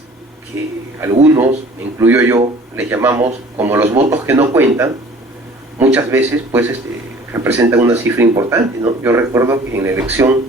que algunos, me incluyo yo, les llamamos como los votos que no cuentan, muchas veces pues representan una cifra importante, ¿no? Yo recuerdo que en la elección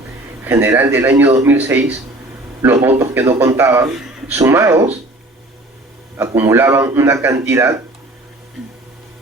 general del año 2006, los votos que no contaban, sumados, acumulaban una cantidad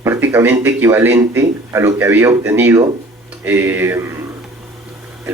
prácticamente equivalente a lo que había obtenido el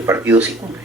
partido Sí Cumple,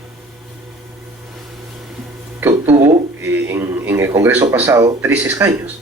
que obtuvo en el Congreso pasado 3 escaños.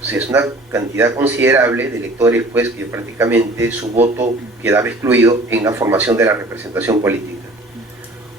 O sea, es una cantidad considerable de electores, pues, que prácticamente su voto quedaba excluido en la formación de la representación política.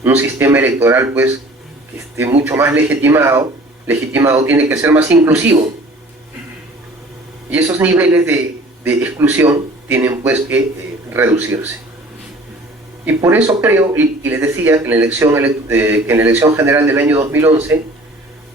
Un sistema electoral, pues, que esté mucho más legitimado tiene que ser más inclusivo. Y esos niveles de exclusión tienen, pues, que reducirse. Y por eso creo, y les decía, que en la elección general del año 2011,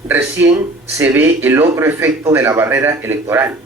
recién se ve el otro efecto de la barrera electoral.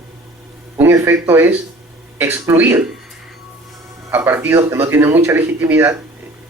Un efecto es excluir a partidos que no tienen mucha legitimidad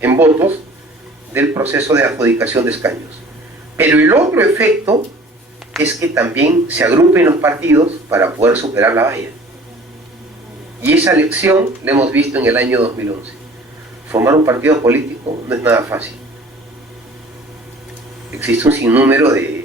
en votos del proceso de adjudicación de escaños. Pero el otro efecto es que también se agrupen los partidos para poder superar la valla. Y esa lección la hemos visto en el año 2011. Formar un partido político no es nada fácil. Existe un sinnúmero de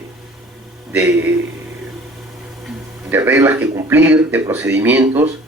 reglas que cumplir, de procedimientos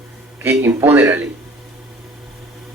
que impone la ley.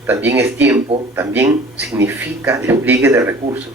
También es tiempo, también significa despliegue de recursos.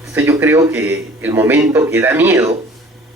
Entonces yo creo que el momento que da miedo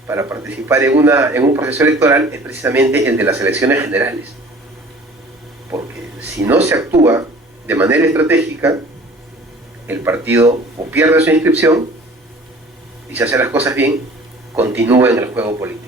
para participar en un proceso electoral es precisamente el de las elecciones generales. Porque si no se actúa de manera estratégica, el partido o pierde su inscripción, y si hace las cosas bien, continúa en el juego político.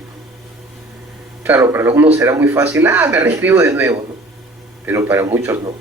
Claro, para algunos será muy fácil, me reescribo de nuevo, ¿no? Pero para muchos no.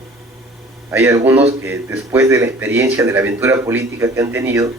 Hay algunos que después de la experiencia, de la aventura política que han tenido,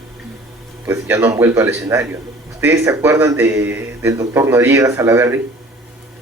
pues ya no han vuelto al escenario, ¿no? ¿Ustedes se acuerdan del doctor Noriega Salaverry,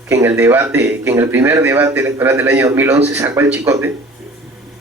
que en el primer debate electoral del año 2011 sacó el chicote?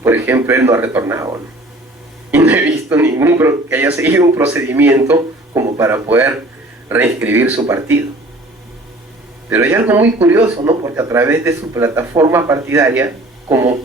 por ejemplo, él no ha retornado, ¿no? Y no he visto que haya seguido un procedimiento como para poder reinscribir su partido. Pero hay algo muy curioso, ¿no? Porque a través de su plataforma partidaria, como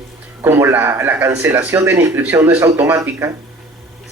la cancelación de la inscripción no es automática,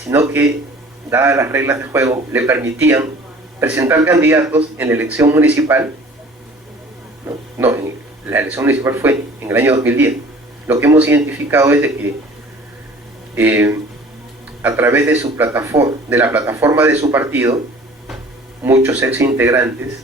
sino que, dadas las reglas de juego, le permitían presentar candidatos en la elección municipal. No, la elección municipal fue en el año 2010. Lo que hemos identificado es de que a través de su plataforma, de la plataforma de su partido, muchos ex integrantes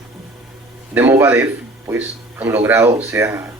de Movadef pues han logrado, o sea,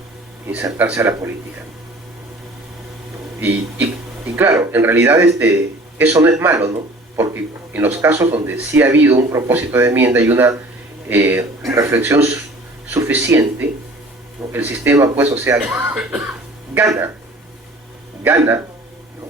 insertarse a la política. Y claro, en realidad eso no es malo, ¿no? Porque en los casos donde sí ha habido un propósito de enmienda y una reflexión suficiente, ¿no? El sistema, pues, o sea, gana, ¿no?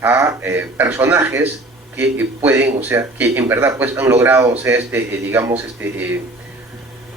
A personajes que pueden, o sea, que en verdad, pues, han logrado, o sea, digamos,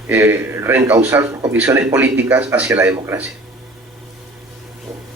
reencauzar sus convicciones políticas hacia la democracia.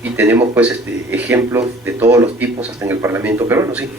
Y tenemos, pues, ejemplos de todos los tipos, hasta en el Parlamento peruano, sí.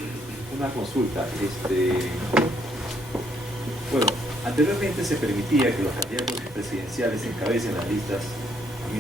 Una consulta, bueno, anteriormente se permitía que los candidatos presidenciales encabecen las listas a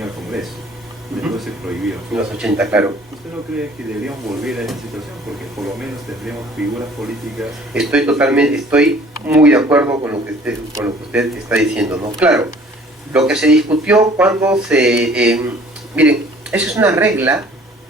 al Congreso, después se prohibieron. En los 80, claro. ¿Usted no cree que deberíamos volver a esa situación? Porque por lo menos tendríamos figuras políticas. Estoy muy de acuerdo con lo que usted está diciendo, ¿no? Claro, lo que se discutió cuando miren, esa es una regla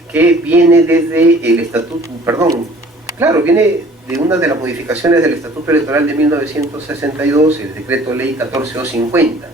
que viene desde el estatuto, claro, viene de una de las modificaciones del Estatuto Electoral de 1962, el Decreto Ley 14250.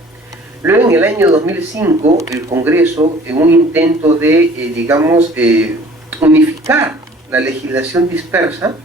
Luego, en el año 2005, el Congreso, en un intento de, unificar la legislación dispersa,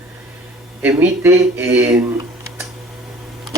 emite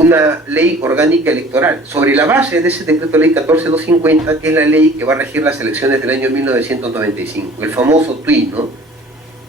una ley orgánica electoral, sobre la base de ese Decreto Ley 14250, que es la ley que va a regir las elecciones del año 1995, el famoso TUI, ¿no?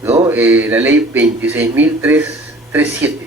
La ley 26.337,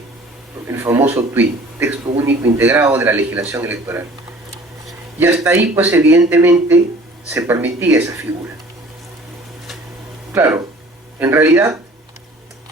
el famoso TUI, Texto Único Integrado de la Legislación Electoral. Y hasta ahí, pues, evidentemente, se permitía esa figura. Claro, en realidad,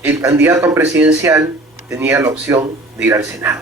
el candidato presidencial tenía la opción de ir al Senado.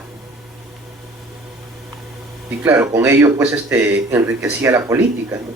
Y claro, con ello, pues, enriquecía la política, ¿no?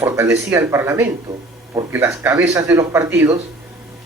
Fortalecía el Parlamento, porque las cabezas de los partidos,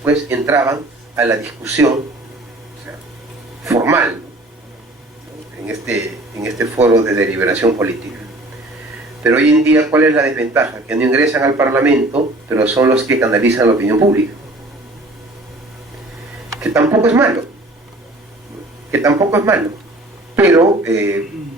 pues, entraban a la discusión, o sea, formal, ¿no? en este foro de deliberación política. Pero hoy en día, ¿cuál es la desventaja? Que no ingresan al Parlamento, pero son los que canalizan la opinión pública. Que tampoco es malo. Pero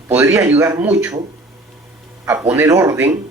podría ayudar mucho a poner orden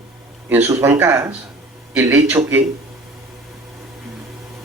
en sus bancadas el hecho que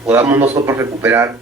podamos nosotros recuperar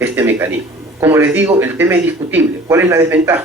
este mecanismo. Como les digo, el tema es discutible. ¿Cuál es la desventaja?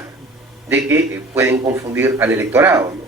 De que pueden confundir al electorado, ¿no?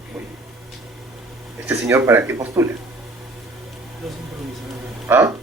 ¿Este señor para qué postula? Los improvisadores. ¿Ah?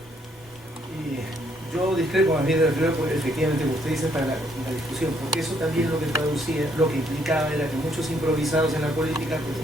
Yo discrepo más bien de efectivamente, como usted dice, para la discusión, porque eso también lo que traducía, lo que implicaba era que muchos improvisados en la política, pues,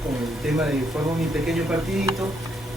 con el tema de formar mi pequeño partidito,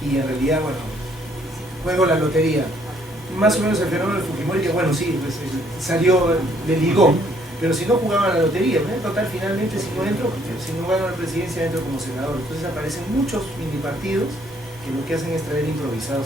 y en realidad, bueno, juego la lotería. Más o menos el fenómeno de Fujimori, que bueno, sí, pues, salió, le ligó, pero si no jugaban la lotería, ¿no? Total, finalmente, si no gano la presidencia, entro como senador. Entonces aparecen muchos mini partidos que lo que hacen es traer improvisados.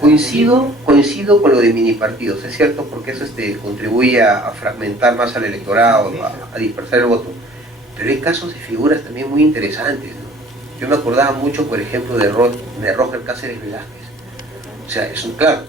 Coincido con lo de mini partidos, es cierto, porque eso contribuye a fragmentar más al electorado, a dispersar el voto. Pero hay casos de figuras también muy interesantes, ¿no? Yo me acordaba mucho, por ejemplo, de Roger Cáceres Velázquez. O sea, claro,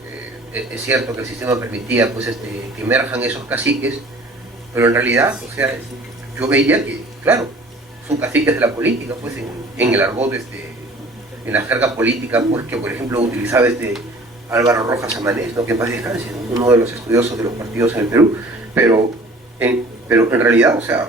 es cierto que el sistema permitía, pues, que emerjan esos caciques, pero en realidad, o sea, yo veía que, claro, son caciques de la política, pues, en el argot, en la jerga política, pues, que por ejemplo utilizaba Álvaro Rojas Amanés, ¿no? Que en paz descanse, ¿no? Uno de los estudiosos de los partidos en el Perú, pero en realidad, o sea,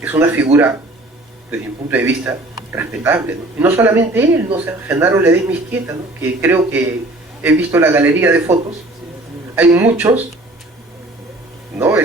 es una figura, desde mi punto de vista, respetable, ¿no? Y no solamente él, ¿no? O sea, Genaro Ledesma Izquieta, ¿no? Que creo que he visto la galería de fotos, hay muchos, ¿no?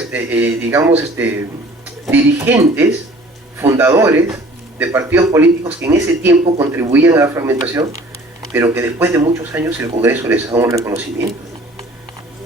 Dirigentes, fundadores de partidos políticos que en ese tiempo contribuían a la fragmentación, pero que después de muchos años el Congreso les ha dado un reconocimiento.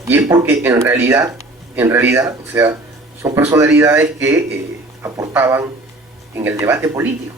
Y es porque en realidad, o sea, son personalidades que aportaban en el debate político.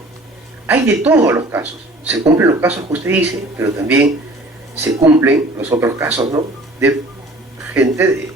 Hay de todos los casos. Se cumplen los casos que usted dice, pero también se cumplen los otros casos, ¿no?, de gente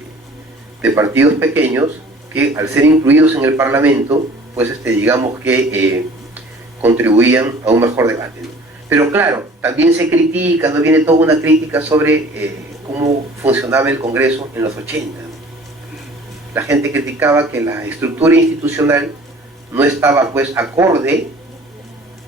de partidos pequeños que, al ser incluidos en el Parlamento, pues digamos que contribuían a un mejor debate, ¿no? Pero claro, también se critica, no viene toda una crítica sobre cómo funcionaba el Congreso en los 80, ¿no? La gente criticaba que la estructura institucional no estaba pues acorde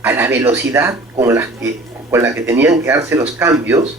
a la velocidad con la que tenían que darse los cambios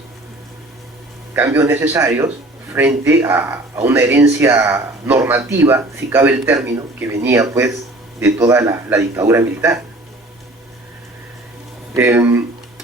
necesarios frente a una herencia normativa, si cabe el término, que venía pues de toda la dictadura militar.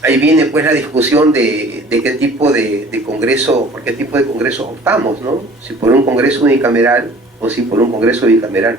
Ahí viene pues la discusión de qué tipo de Congreso, por qué tipo de Congreso optamos, ¿no? Si por un Congreso unicameral o si por un Congreso bicameral.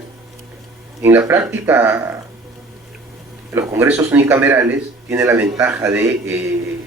En la práctica, los Congresos unicamerales tienen la ventaja de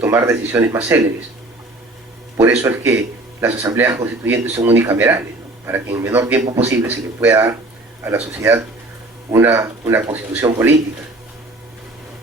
tomar decisiones más céleres. Por eso es que las asambleas constituyentes son unicamerales, ¿no?, para que en menor tiempo posible se le pueda dar a la sociedad una constitución política.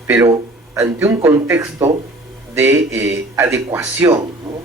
Pero ante un contexto de adecuación, ¿no?,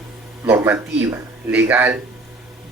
normativa, legal,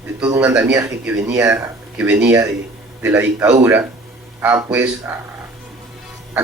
de todo un andamiaje que venía de la dictadura, a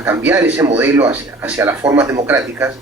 cambiar ese modelo hacia las formas democráticas,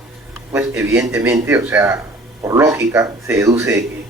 pues evidentemente, o sea, por lógica, se deduce de que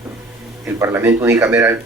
el Parlamento unicameral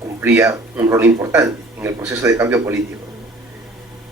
cumplía un rol importante en el proceso de cambio político.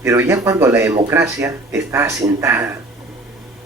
Pero ya cuando la democracia está asentada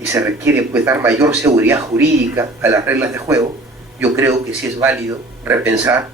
y se requiere pues dar mayor seguridad jurídica a las reglas de juego, yo creo que sí es válido repensar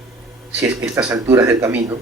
si es que a estas alturas del camino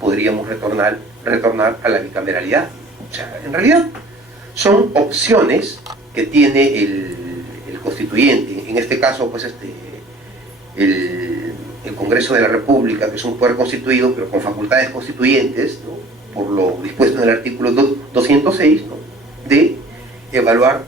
podríamos retornar a la bicameralidad. O sea, en realidad son opciones que tiene el constituyente, en este caso pues el Congreso de la República, que es un poder constituido pero con facultades constituyentes, ¿no?, por lo dispuesto en el artículo 206, ¿no?, de evaluar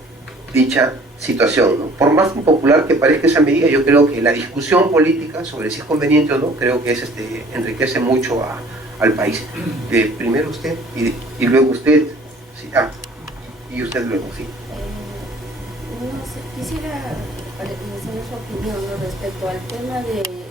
dicha situación, ¿no? Por más impopular que parezca esa medida, yo creo que la discusión política sobre si es conveniente o no, creo que enriquece mucho al país. Primero usted y luego usted, sí, y usted luego, sí. No sé, quisiera saber su opinión, ¿no?, respecto al tema del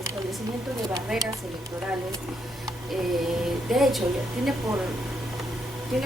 establecimiento de barreras electorales. De hecho, tiene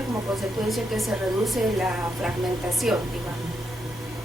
como consecuencia que se reduce la fragmentación, digamos,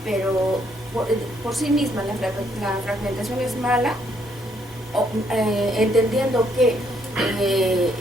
pero por sí misma la fragmentación es mala, entendiendo que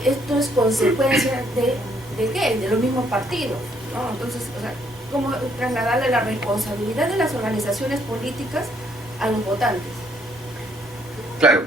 esto es consecuencia ¿de qué? De los mismos partidos, ¿no? Entonces, o sea, ¿cómo trasladarle la responsabilidad de las organizaciones políticas a los votantes? Claro,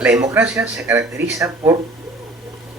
la democracia se caracteriza por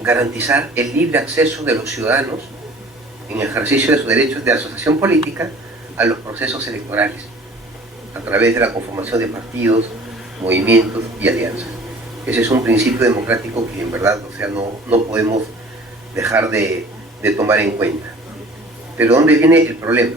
garantizar el libre acceso de los ciudadanos en ejercicio de sus derechos de asociación política a los procesos electorales, a través de la conformación de partidos, movimientos y alianzas. Ese es un principio democrático que en verdad, o sea, no podemos dejar de tomar en cuenta. Pero ¿dónde viene el problema?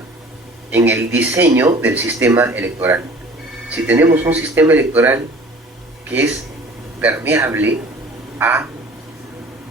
En el diseño del sistema electoral. Si tenemos un sistema electoral que es permeable a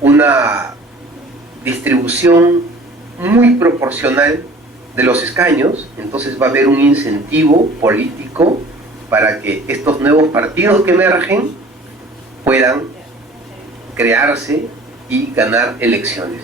una distribución muy proporcional de los escaños, entonces va a haber un incentivo político para que estos nuevos partidos que emergen puedan crearse y ganar elecciones.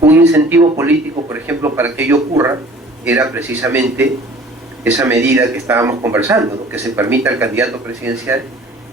Un incentivo político, por ejemplo, para que ello ocurra, era precisamente esa medida que estábamos conversando, ¿no?, que se permita al candidato presidencial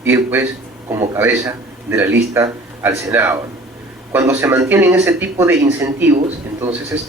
ir pues como cabeza de la lista al Senado, ¿no? Cuando se mantienen ese tipo de incentivos, entonces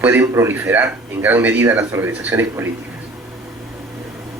pueden proliferar en gran medida las organizaciones políticas.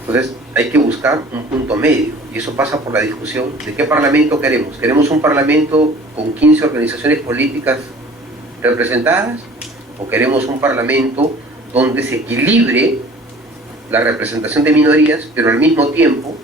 Entonces hay que buscar un punto medio, y eso pasa por la discusión de qué parlamento queremos. ¿Queremos un parlamento con 15 organizaciones políticas representadas? ¿O queremos un parlamento donde se equilibre la representación de minorías, pero al mismo tiempo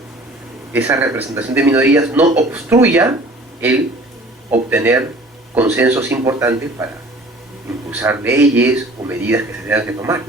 esa representación de minorías no obstruya el obtener consensos importantes para impulsar leyes o medidas que se tengan que tomar.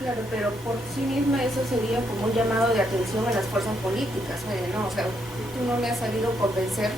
Claro, pero por sí misma eso sería como un llamado de atención a las fuerzas políticas, ¿no? O sea, tú no me has sabido convencer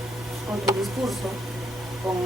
con tu discurso, con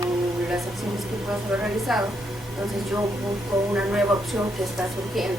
las acciones que tú has realizado, entonces yo busco una nueva opción que está surgiendo,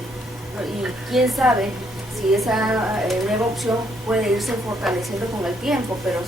¿no? Y quién sabe si esa nueva opción puede irse fortaleciendo con el tiempo, pero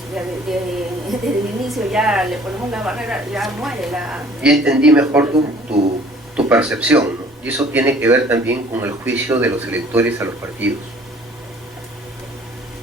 desde el inicio ya le ponemos la barrera, ya muere la... Y entendí mejor tu percepción, ¿no? Y eso tiene que ver también con el juicio de los electores a los partidos.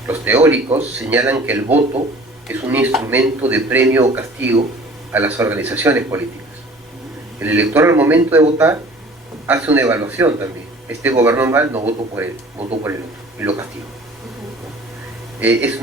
Los teóricos señalan que el voto es un instrumento de premio o castigo a las organizaciones políticas. El elector al momento de votar hace una evaluación también. Este gobernó mal, no voto por él, voto por el otro y lo castigo. Es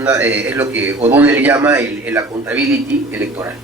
lo que O'Donnell llama el accountability electoral.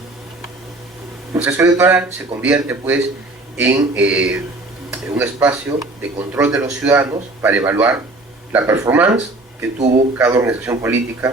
El proceso electoral se convierte pues en un espacio de control de los ciudadanos para evaluar la performance que tuvo cada organización política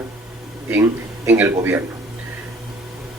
en el gobierno.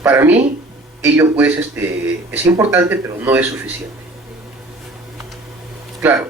Para mí, ello pues es importante, pero no es suficiente. Claro,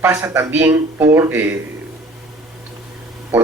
pasa también por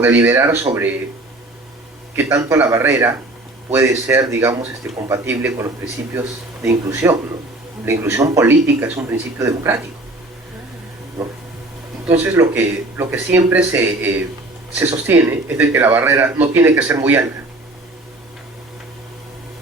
deliberar sobre qué tanto la barrera puede ser, digamos, compatible con los principios de inclusión, ¿no? La inclusión política es un principio democrático, ¿no? Entonces lo que siempre se sostiene es de que la barrera no tiene que ser muy alta,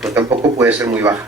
pero tampoco puede ser muy baja.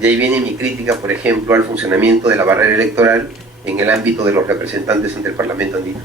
Y ahí viene mi crítica, por ejemplo, al funcionamiento de la barrera electoral en el ámbito de los representantes ante el Parlamento andino.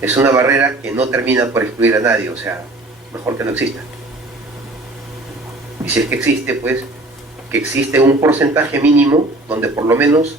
Es una barrera que no termina por excluir a nadie, o sea, mejor que no exista. Y si es que existe, pues, que existe un porcentaje mínimo donde por lo menos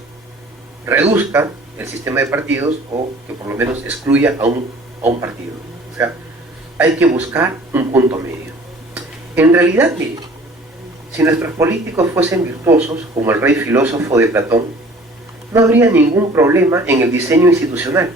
reduzca el sistema de partidos o que por lo menos excluya a un partido. O sea, hay que buscar un punto medio. En realidad, mire, si nuestros políticos fuesen virtuosos, como el rey filósofo de Platón, no habría ningún problema en el diseño institucional.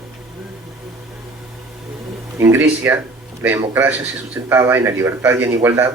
En Grecia, la democracia se sustentaba en la libertad y en igualdad,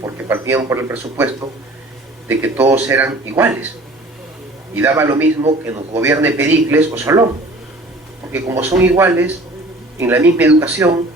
porque partían por el presupuesto de que todos eran iguales. Y daba lo mismo que nos gobierne Pericles o Solón, porque como son iguales en la misma educación,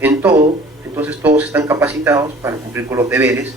en todo, entonces todos están capacitados para cumplir con los deberes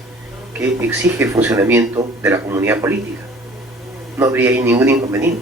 que exige el funcionamiento de la comunidad política. No habría ahí ningún inconveniente.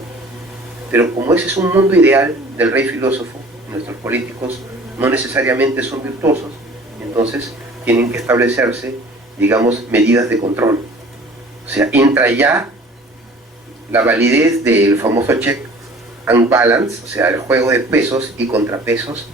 Pero como ese es un mundo ideal del rey filósofo, nuestros políticos no necesariamente son virtuosos, entonces tienen que establecerse, digamos, medidas de control. O sea, entra ya la validez del famoso check and balance, o sea, el juego de pesos y contrapesos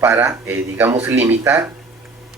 para, digamos, limitar,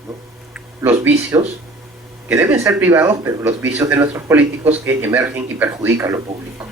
¿no?, los vicios que deben ser privados, pero los vicios de nuestros políticos que emergen y perjudican lo público.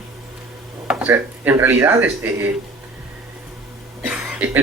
O sea, en realidad el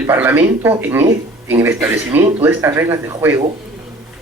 Parlamento en el establecimiento de estas reglas de juego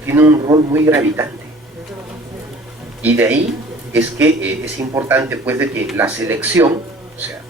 tiene un rol muy gravitante. Y de ahí es que es importante pues de que la selección, o sea,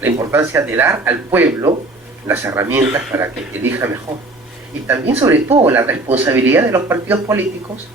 la importancia de dar al pueblo las herramientas para que elija mejor. Y también sobre todo la responsabilidad de los partidos políticos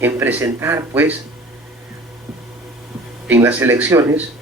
en presentar pues en las elecciones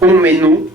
un menú,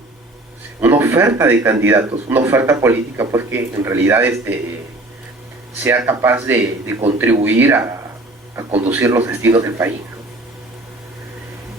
una oferta de candidatos, una oferta política pues que en realidad sea capaz de contribuir a conducir los destinos del país.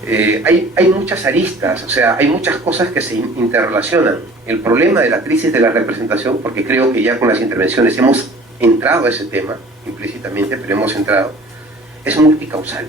Hay muchas aristas, o sea, hay muchas cosas que se interrelacionan. El problema de la crisis de la representación, porque creo que ya con las intervenciones hemos entrado a ese tema, implícitamente, pero hemos entrado, es multicausal.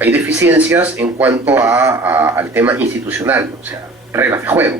Hay deficiencias en cuanto al tema institucional, o sea, reglas de juego.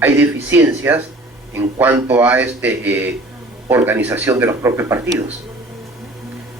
Hay deficiencias en cuanto a organización de los propios partidos.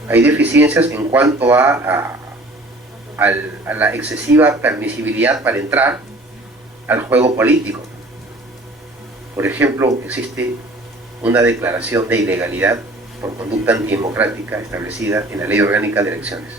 Hay deficiencias en cuanto a la excesiva permisibilidad para entrar al juego político. Por ejemplo, existe una declaración de ilegalidad por conducta antidemocrática establecida en la Ley Orgánica de Elecciones.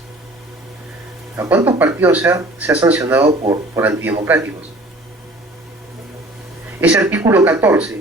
¿A cuántos partidos se ha sancionado por antidemocráticos? Ese artículo 14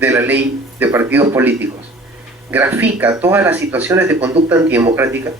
de la Ley de Partidos Políticos grafica todas las situaciones de conducta antidemocrática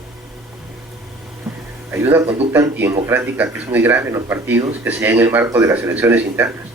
Hay una conducta antidemocrática que es muy grave en los partidos, que se da en el marco de las elecciones internas,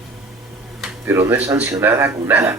pero no es sancionada con nada.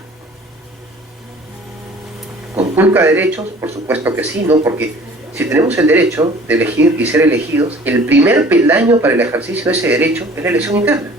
¿Conculca derechos? Por supuesto que sí, ¿no? Porque si tenemos el derecho de elegir y ser elegidos, el primer peldaño para el ejercicio de ese derecho es la elección interna.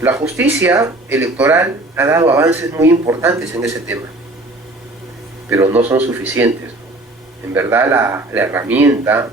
La justicia electoral ha dado avances muy importantes en ese tema, pero no son suficientes. En verdad la herramienta,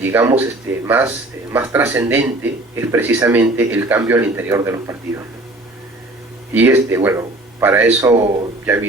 digamos, más trascendente es precisamente el cambio al interior de los partidos, ¿no? Y bueno, para eso ya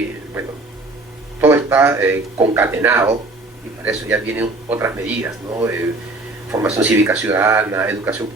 todo está concatenado, y para eso ya vienen otras medidas, ¿no? Formación cívica ciudadana, educación.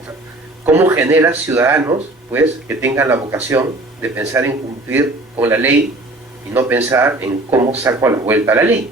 ¿Cómo generas ciudadanos, pues, que tengan la vocación de pensar en cumplir con la ley y no pensar en cómo saco a la vuelta a la ley?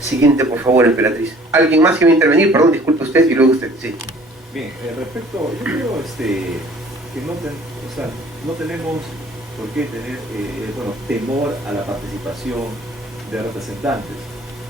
Siguiente, por favor, Emperatriz. ¿Alguien más que va a intervenir? Perdón, disculpe usted y luego usted. Sí. Bien, respecto, yo creo que no tenemos por qué tener temor a la participación de representantes,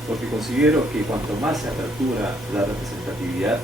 porque considero que cuanto más se apertura la representatividad,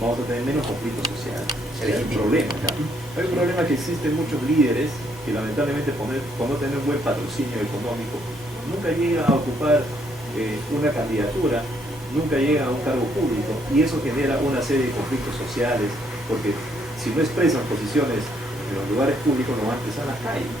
vamos a tener menos conflictos sociales. Hay un problema acá. Hay un problema que existen muchos líderes que lamentablemente por no tener un buen patrocinio económico nunca llegan a ocupar una candidatura, nunca llegan a un cargo público, y eso genera una serie de conflictos sociales, porque si no expresan posiciones en los lugares públicos no van a empezar a las calles.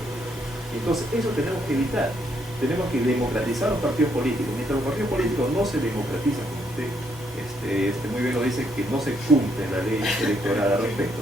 Entonces eso tenemos que evitar. Tenemos que democratizar los partidos políticos. Mientras los partidos políticos no se democratizan, como usted muy bien lo dice, que no se cumple la ley electoral al respecto,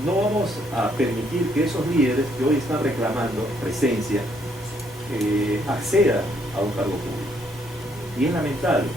no vamos a permitir que esos líderes que hoy están reclamando presencia accedan a un cargo público. Y es lamentable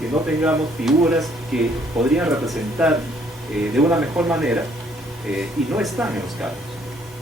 que no tengamos figuras que podrían representar de una mejor manera y no están en los cargos.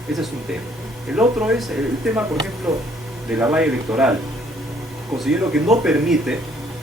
Ese es un tema. El otro es el tema, por ejemplo, de la valla electoral. Considero que no permite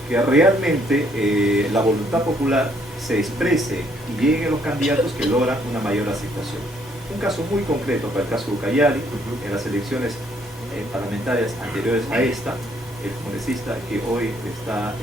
que realmente la voluntad popular se exprese y lleguen los candidatos que logran una mayor aceptación. Un caso muy concreto para el caso de Ucayali, en las elecciones parlamentarias anteriores a esta, el congresista que hoy está,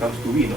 Carlos Tubino,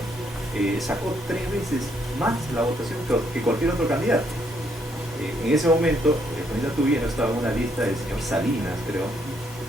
sacó 3 veces más la votación que cualquier otro candidato. En ese momento, el candidato Tubino estaba en una lista del señor Salinas, creo,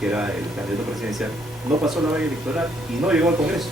que era el candidato presidencial. No pasó la valla electoral y no llegó al Congreso.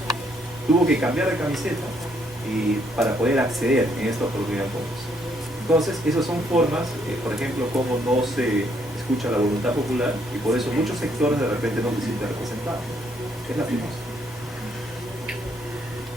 Tuvo que cambiar de camiseta para poder acceder en esta oportunidad al Congreso. Entonces, esas son formas, por ejemplo, como no se escucha la voluntad popular, y por eso muchos sectores de repente no se sienten representados. Es lastimoso.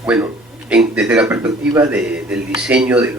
Bueno, desde la perspectiva del diseño de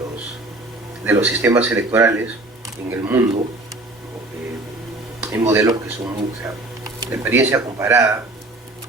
los sistemas electorales en el mundo, hay modelos que son la experiencia comparada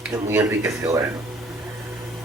es muy enriquecedora, ¿no?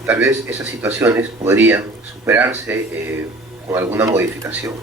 Tal vez esas situaciones podrían superarse con alguna modificación.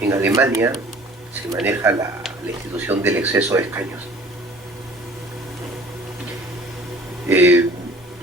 En Alemania se maneja la institución del exceso de escaños.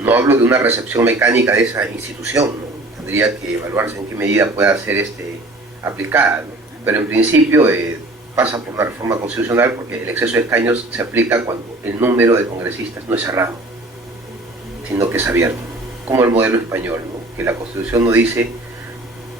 No hablo de una recepción mecánica de esa institución, ¿no? Tendría que evaluarse en qué medida pueda ser aplicada, ¿no? Pero en principio pasa por una reforma constitucional, porque el exceso de escaños se aplica cuando el número de congresistas no es cerrado, sino que es abierto, como el modelo español, ¿no? Que la Constitución no dice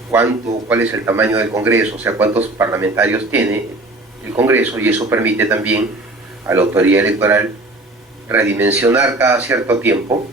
cuál es el tamaño del Congreso, o sea, cuántos parlamentarios tiene el Congreso, y eso permite también a la autoridad electoral redimensionar cada cierto tiempo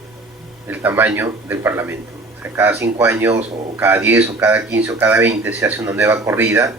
el tamaño del Parlamento. O sea, cada 5 años, o cada 10, o cada 15, o cada 20 se hace una nueva corrida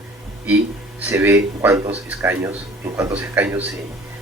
y se ve en cuántos escaños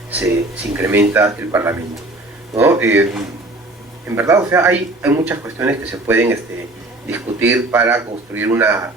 se incrementa el Parlamento, ¿no? En verdad, o sea, hay muchas cuestiones que se pueden discutir para construir una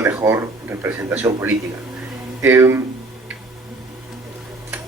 mejor representación política.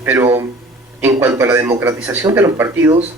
Pero en cuanto a la democratización de los partidos,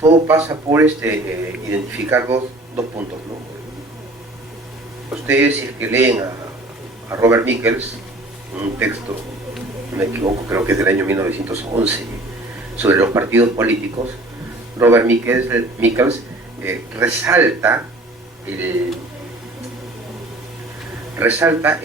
todo pasa por identificar dos puntos, ¿no? Ustedes, si es que leen a Robert Michels, un texto, no me equivoco, creo que es del año 1911, sobre los partidos políticos, Robert Michels resalta el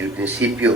principio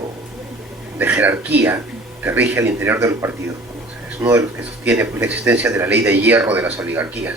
de jerarquía que rige al interior de los partidos. O sea, es uno de los que sostiene pues, la existencia de la ley de hierro de las oligarquías.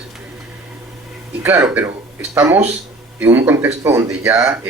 Y claro, pero estamos en un contexto donde ya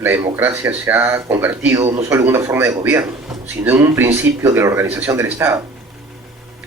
la democracia se ha convertido no solo en una forma de gobierno, sino en un principio de la organización del Estado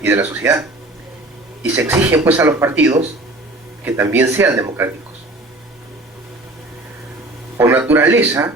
y de la sociedad. Y se exige pues a los partidos que también sean democráticos. Por naturaleza,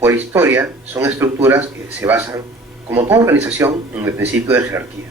por historia, son estructuras que se basan, como toda organización, en el principio de jerarquía.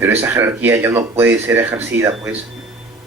Pero esa jerarquía ya no puede ser ejercida pues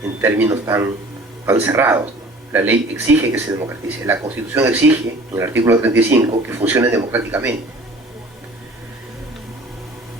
en términos tan cerrados, ¿no? La ley exige que se democratice, la Constitución exige, en el artículo 35, que funcione democráticamente.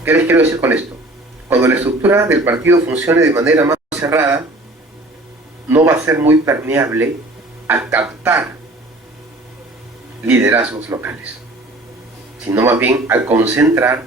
¿Qué les quiero decir con esto? Cuando la estructura del partido funcione de manera más cerrada, no va a ser muy permeable a captar liderazgos locales, sino más bien a concentrar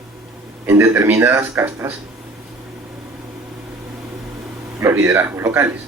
en determinadas castas los liderazgos locales.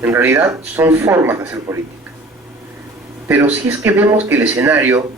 En realidad son formas de hacer política. Pero si es que vemos que el escenario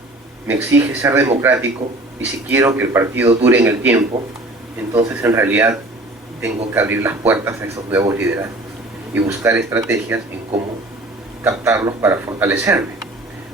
me exige ser democrático y si quiero que el partido dure en el tiempo, entonces en realidad tengo que abrir las puertas a esos nuevos liderazgos y buscar estrategias en cómo captarlos para fortalecerme.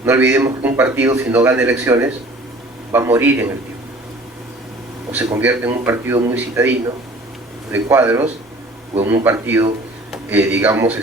No olvidemos que un partido, si no gana elecciones, va a morir en el tiempo. O se convierte en un partido muy citadino, de cuadros, o en un partido, digamos,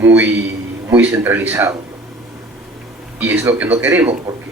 muy centralizado, ¿no? Y es lo que no queremos, porque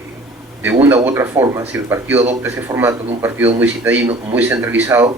de una u otra forma, si el partido adopta ese formato de un partido muy citadino, muy centralizado,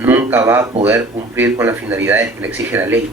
nunca va a poder cumplir con las finalidades que le exige la ley,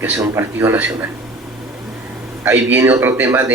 que sea un partido nacional. Ahí viene otro tema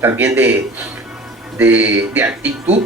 también de actitud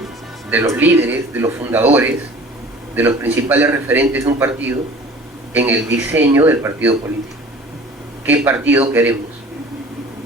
de los líderes, de los fundadores, de los principales referentes de un partido en el diseño del partido político. ¿Qué partido queremos?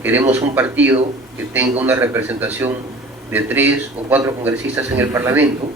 ¿Queremos un partido que tenga una representación de 3 o 4 congresistas en el Parlamento?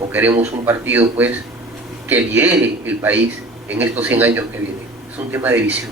¿O queremos un partido pues que lidere el país en estos 100 años que vienen? Es un tema de visión.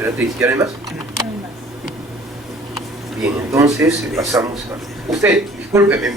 Beatriz, ¿ya no hay más? No hay más. Bien, entonces pasamos a... Usted, discúlpeme,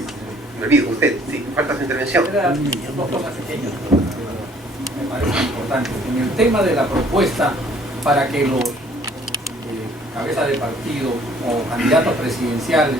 me olvido, usted, sí, falta su intervención. Dos cosas pequeñas, me parecen importantes. En el tema de la propuesta para que los cabezas de partido o candidatos presidenciales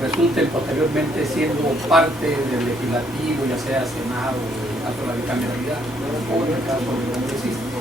resulten posteriormente siendo parte del legislativo, ya sea Senado, en el caso de la bicameralidad, o en el caso de congresistas.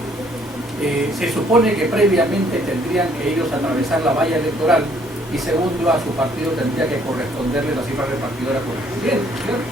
Se supone que previamente tendrían que ellos atravesar la valla electoral y segundo, a su partido tendría que corresponderle la cifra repartidora correspondiente, ¿cierto?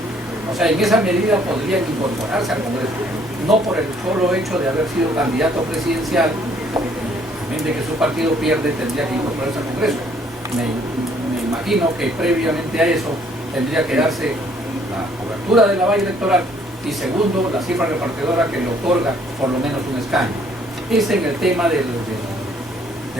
O sea, en esa medida podrían incorporarse al Congreso, no por el solo hecho de haber sido candidato presidencial, de que su partido pierde, tendría que incorporarse al Congreso. Me imagino que previamente a eso tendría que darse la cobertura de la valla electoral y segundo, la cifra repartidora que le otorga por lo menos un escaño. Es en el tema de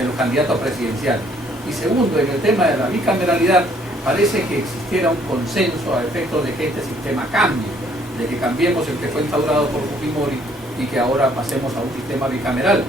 los candidatos presidenciales. Y segundo, en el tema de la bicameralidad, parece que existiera un consenso a efectos de que este sistema cambie, de que cambiemos el que fue instaurado por Fujimori y que ahora pasemos a un sistema bicameral.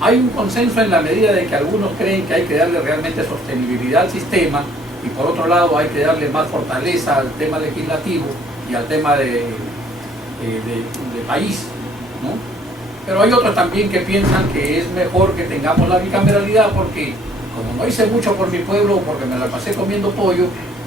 Hay un consenso en la medida de que algunos creen que hay que darle realmente sostenibilidad al sistema y por otro lado hay que darle más fortaleza al tema legislativo y al tema de país, ¿no? Pero hay otros también que piensan que es mejor que tengamos la bicameralidad porque como no hice mucho por mi pueblo, porque me la pasé comiendo pollo,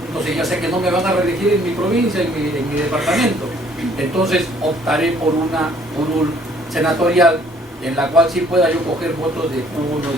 entonces ya sé que no me van a reelegir en mi provincia, en mi departamento. Entonces optaré por una curul senatorial en la cual sí pueda yo coger votos de Puno,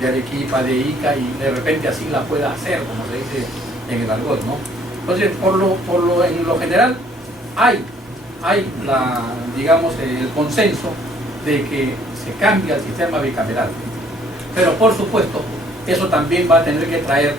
de Arequipa, de Ica y de repente así la pueda hacer, como se dice en el argot, ¿no? Entonces, en lo general, hay digamos, el consenso de que se cambie el sistema bicameral. Pero por supuesto, eso también va a tener que traer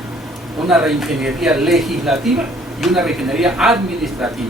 una reingeniería legislativa y una reingeniería administrativa.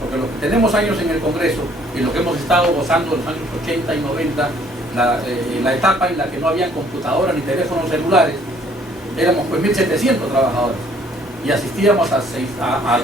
Porque lo que tenemos años en el Congreso y lo que hemos estado gozando en los años 80 y 90, la etapa en la que no había computadoras ni teléfonos celulares, éramos pues 1.700 trabajadores y asistíamos a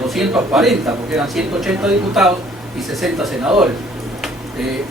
240, porque eran 180 diputados y 60 senadores.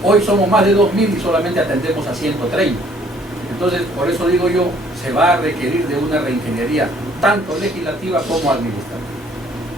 Hoy somos más de 2.000 y solamente atendemos a 130. Entonces, por eso digo yo, se va a requerir de una reingeniería, tanto legislativa como administrativa.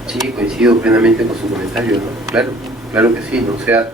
Sí, coincido plenamente con su comentario, ¿no? Claro, claro que sí, ¿no? O sea,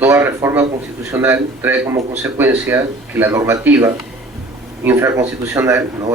toda reforma constitucional trae como consecuencia que la normativa infraconstitucional, ¿no?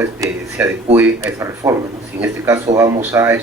Se adecue a esa reforma, ¿no? Si en este caso vamos a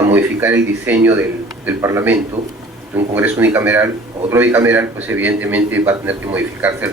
modificar el diseño del Parlamento, de un Congreso unicameral o otro bicameral, pues evidentemente va a tener que modificarse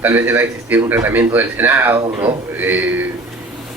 tal vez deba existir un reglamento del Senado, ¿no?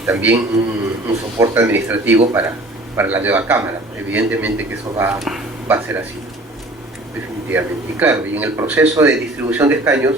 También un soporte administrativo para la nueva Cámara. Evidentemente que eso va a ser así, definitivamente. Y claro, y en el proceso de distribución de escaños,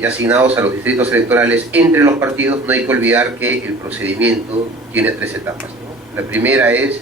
ya asignados a los distritos electorales entre los partidos, no hay que olvidar que el procedimiento tiene 3 etapas, ¿no? La primera es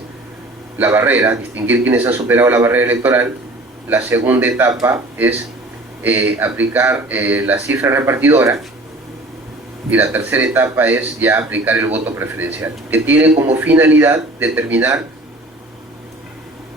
la barrera, distinguir quienes han superado la barrera electoral. La segunda etapa es aplicar la cifra repartidora, y la tercera etapa es ya aplicar el voto preferencial, que tiene como finalidad determinar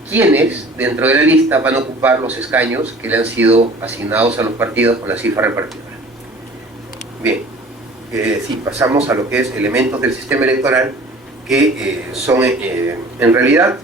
quiénes dentro de la lista van a ocupar los escaños que le han sido asignados a los partidos con la cifra repartidora. Bien, sí, pasamos a lo que es elementos del sistema electoral que son en realidad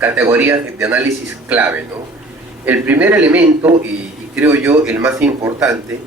categorías de análisis clave, ¿no? El primer elemento, y creo yo el más importante,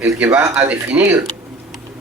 el que va a definir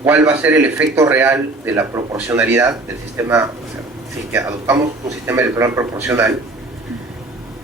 cuál va a ser el efecto real de la proporcionalidad del sistema, o sea, si que adoptamos un sistema electoral proporcional,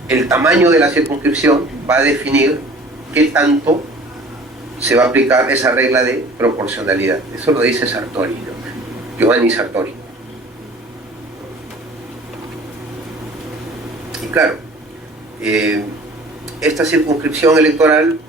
el tamaño de la circunscripción va a definir qué tanto se va a aplicar esa regla de proporcionalidad. Eso lo dice Sartori, ¿no? Giovanni Sartori. Y claro, esta circunscripción electoral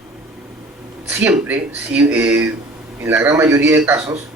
siempre, en la gran mayoría de casos,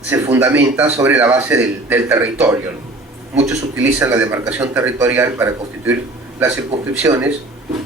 se fundamenta sobre la base del territorio, ¿no? Muchos utilizan la demarcación territorial para constituir las circunscripciones,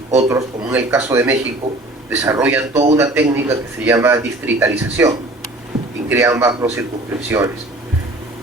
otros, como en el caso de México, desarrollan toda una técnica que se llama distritalización y crean macro circunscripciones.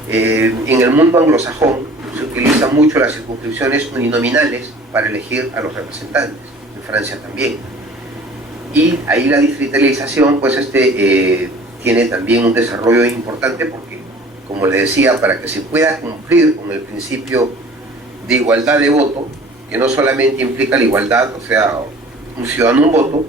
En el mundo anglosajón se utilizan mucho las circunscripciones uninominales para elegir a los representantes, en Francia también. Y ahí la distritalización pues tiene también un desarrollo importante porque, como le decía, para que se pueda cumplir con el principio de igualdad de voto, que no solamente implica la igualdad, o sea, un ciudadano un voto,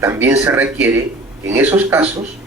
también se requiere en esos casos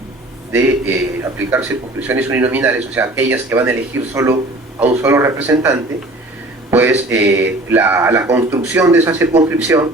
de aplicar circunscripciones uninominales, o sea, aquellas que van a elegir a un solo representante, pues la construcción de esa circunscripción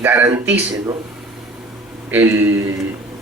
garantice, ¿no?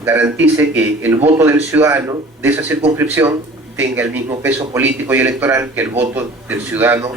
Garantice que el voto del ciudadano de esa circunscripción tenga el mismo peso político y electoral que el voto del ciudadano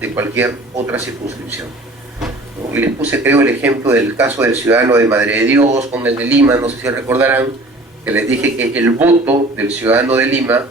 de cualquier otra circunscripción, ¿no? Y les puse, creo, el ejemplo del caso del ciudadano de Madre de Dios con el de Lima. No sé si recordarán que les dije que el voto del ciudadano de Lima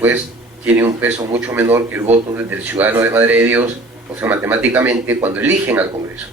pues tiene un peso mucho menor que el voto del ciudadano de Madre de Dios, o sea, matemáticamente, cuando eligen al Congreso,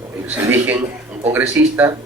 ¿no? Ellos eligen un congresista,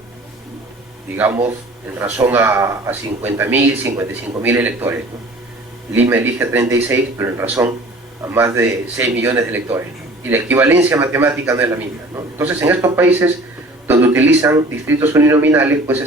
digamos, en razón a 50.000, 55.000 electores, ¿no? Lima elige a 36, pero en razón a más de 6 millones de electores, y la equivalencia matemática no es la misma, ¿no? Entonces, en estos países donde utilizan distritos uninominales, pues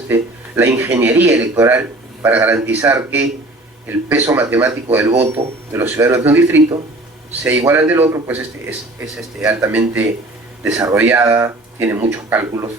la ingeniería electoral para garantizar que el peso matemático del voto de los ciudadanos de un distrito sea igual al del otro, pues es altamente desarrollada, tiene muchos cálculos,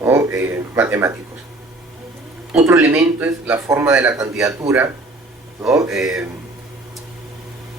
¿no? Matemáticos. Otro elemento es la forma de la candidatura, ¿no?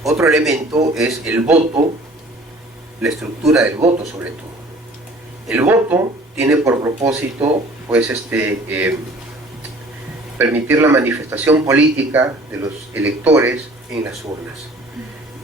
Otro elemento es el voto, la estructura del voto sobre todo. El voto tiene por propósito, pues, permitir la manifestación política de los electores en las urnas.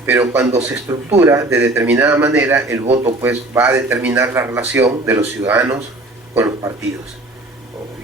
Pero cuando se estructura de determinada manera, el voto pues va a determinar la relación de los ciudadanos con los partidos.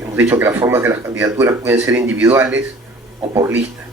Hemos dicho que las formas de las candidaturas pueden ser individuales o por lista.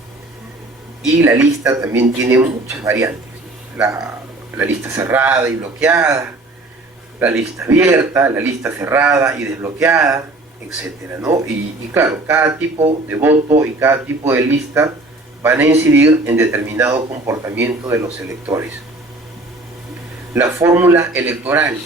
Y la lista también tiene muchas variantes. La lista cerrada y bloqueada, la lista abierta, la lista cerrada y desbloqueada, etcétera, ¿no? Y claro, cada tipo de voto y cada tipo de lista van a incidir en determinado comportamiento de los electores. La fórmula electoral,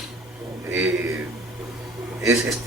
es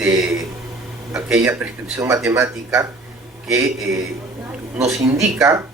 aquella prescripción matemática que nos indica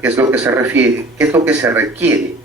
qué es lo que se refiere, qué es lo que se requiere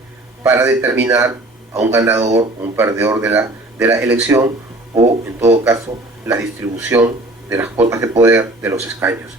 para determinar a un ganador, un perdedor de la elección, o en todo caso la distribución de las cuotas de poder de los escaños.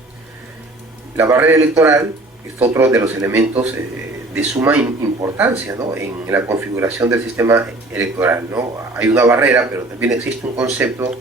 La barrera electoral es otro de los elementos de suma importancia, ¿no?, en la configuración del sistema electoral, ¿no? Hay una barrera, pero también existe un concepto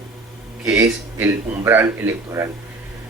que es el umbral electoral.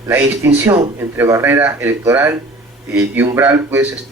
La distinción entre barrera electoral y umbral, pues, es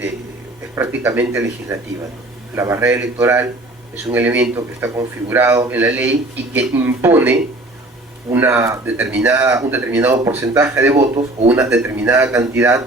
prácticamente legislativa, ¿no? La barrera electoral es un elemento que está configurado en la ley y que impone un determinado porcentaje de votos o una determinada cantidad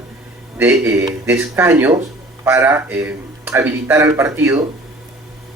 de escaños para habilitar al partido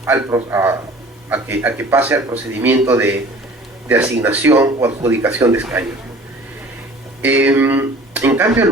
a que pase al procedimiento de asignación o adjudicación de escaños. En cambio,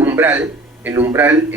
el umbral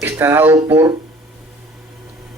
está dado por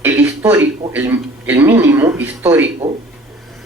el histórico, el mínimo histórico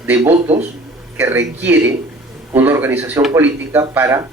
de votos que requiere una organización política para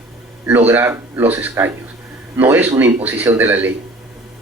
lograr los escaños. No es una imposición de la ley.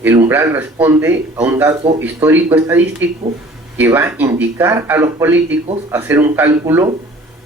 El umbral responde a un dato histórico estadístico que va a indicar a los políticos hacer un cálculo,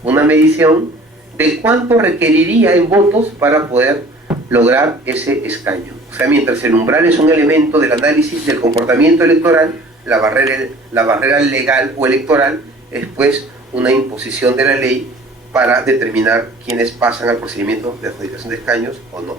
una medición de cuánto requeriría en votos para poder lograr ese escaño. O sea, mientras el umbral es un elemento del análisis del comportamiento electoral, la barrera legal o electoral es, pues, una imposición de la ley para determinar quiénes pasan al procedimiento de adjudicación de escaños o no.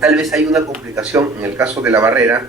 Tal vez hay una complicación en el caso de la barrera,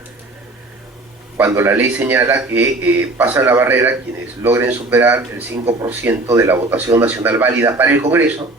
cuando la ley señala que pasan la barrera quienes logren superar el 5% de la votación nacional válida para el Congreso,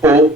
o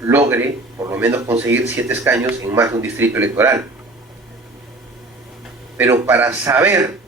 logre por lo menos conseguir 7 escaños en más de un distrito electoral. Pero para saber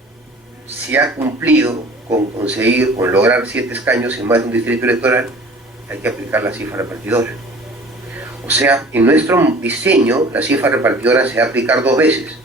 si ha cumplido con lograr 7 escaños en más de un distrito electoral, hay que aplicar la cifra repartidora. O sea, en nuestro diseño, la cifra repartidora se va a aplicar 2 veces.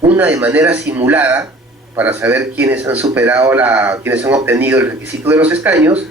Una de manera simulada, para saber quiénes han quiénes han obtenido el requisito de los escaños,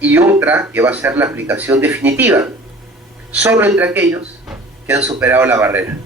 y otra que va a ser la aplicación definitiva, solo entre aquellos que han superado la barrera.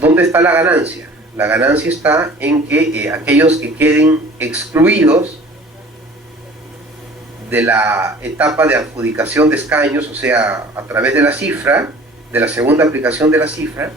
¿Dónde está la ganancia? La ganancia está en que aquellos que queden excluidos de la etapa de adjudicación de escaños, o sea, a través de la cifra, de la segunda aplicación de la cifra,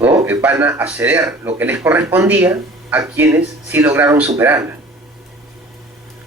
¿no?, van a ceder lo que les correspondía a quienes sí lograron superarla.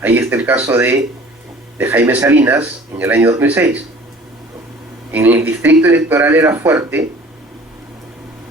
Ahí está el caso de Jaime Salinas en el año 2006. En el distrito electoral era fuerte,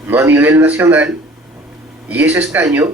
no a nivel nacional, y ese escaño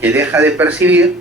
que deja de percibir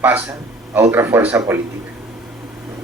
pasa a otra fuerza política.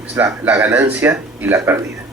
Es la ganancia y la pérdida.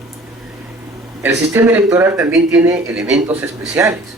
El sistema electoral también tiene elementos especiales.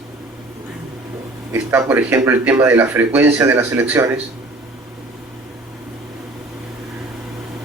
Está, por ejemplo, el tema de la frecuencia de las elecciones.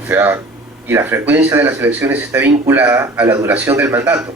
O sea, y la frecuencia de las elecciones está vinculada a la duración del mandato.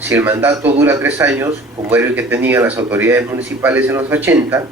Si el mandato dura 3 años, como era el que tenían las autoridades municipales en los 80,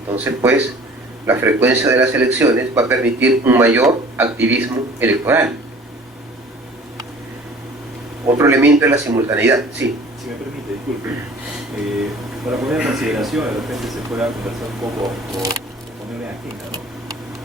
entonces, pues, la frecuencia de las elecciones va a permitir un mayor activismo electoral. Otro elemento es la simultaneidad. Sí. Si me permite, disculpe. Para poner en consideración, de repente se pueda conversar un poco o ponerle agenda, ¿no?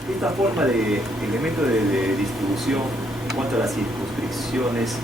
Esta forma de elemento de distribución en cuanto a las circunscripciones,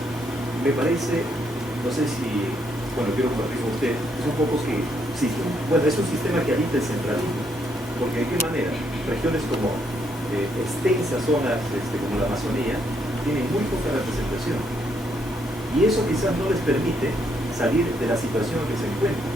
me parece, no sé si, bueno, quiero compartir con usted, es un poco que, sí, bueno, es un sistema que habita el centralismo, porque de qué manera regiones como extensas zonas como la Amazonía tienen muy poca representación, y eso quizás no les permite salir de la situación en que se encuentran,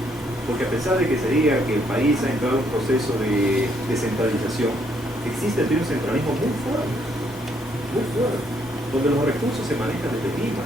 porque a pesar de que se diga que el país ha entrado en un proceso de descentralización, existe un centralismo muy fuerte, donde los recursos se manejan desde Lima.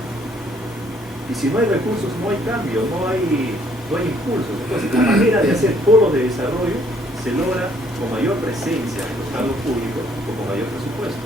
Y si no hay recursos, no hay cambio, no hay impulsos. Entonces, la manera de hacer polos de desarrollo se logra con mayor presencia en los cargos públicos o con mayor presupuesto.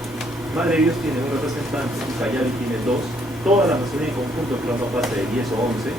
Madre Dios tiene un representante, Cayali tiene 2, toda la Amazonía en conjunto creo no pasa de 10 o 11,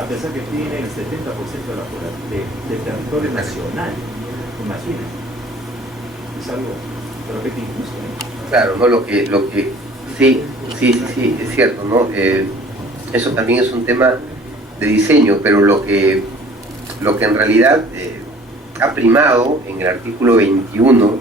a pesar que tiene el 70% del territorio nacional. Imagínense. Es algo de repente injusto, ¿no? Claro, ¿no? Sí, es cierto, ¿no? Eso también es un tema de diseño, pero lo que en realidad ha primado en el artículo 21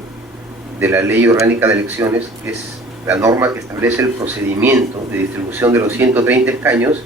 de la Ley Orgánica de Elecciones, que es la norma que establece el procedimiento de distribución de los 130 escaños,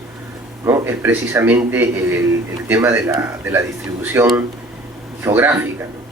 ¿no? Es precisamente el tema de la distribución geográfica, ¿no?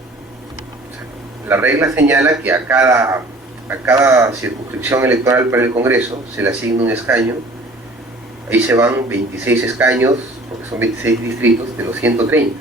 O sea, la regla señala que a cada circunscripción electoral para el Congreso se le asigna un escaño. Ahí se van 26 escaños, porque son 26 distritos, de los 130.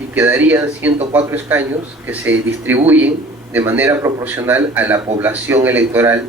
Y quedarían 104 escaños que se distribuyen de manera proporcional a la población electoral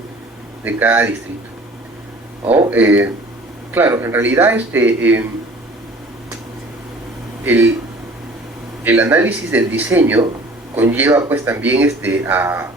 de cada distrito. Claro, en realidad el análisis del diseño conlleva pues también a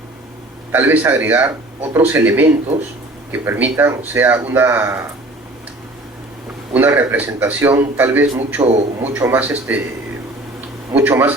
tal vez agregar otros elementos que permitan, o sea, una representación tal vez mucho más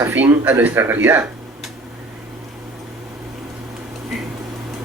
afín a nuestra realidad.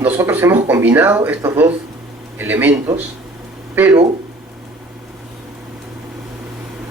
Nosotros hemos combinado estos dos elementos, pero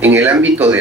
en el ámbito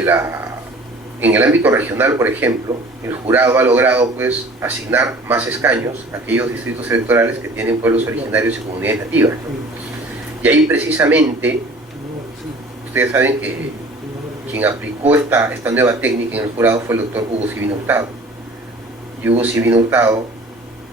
regional, por ejemplo, el jurado ha logrado pues asignar más escaños a aquellos distritos electorales que tienen pueblos originarios y comunidades nativas. Y ahí precisamente, ustedes saben que quien aplicó esta nueva técnica en el jurado fue el doctor Hugo Sibina Hurtado. Y Hugo Sibina Hurtado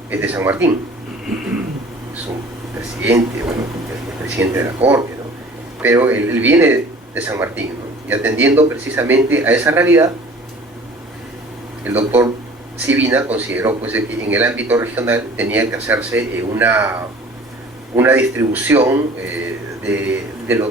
es de San Martín. Es un presidente, bueno, es presidente de la Corte, ¿no? Pero él viene de San Martín, ¿no? Y atendiendo precisamente a esa realidad, el doctor Sibina consideró pues, que en el ámbito regional tenía que hacerse una distribución,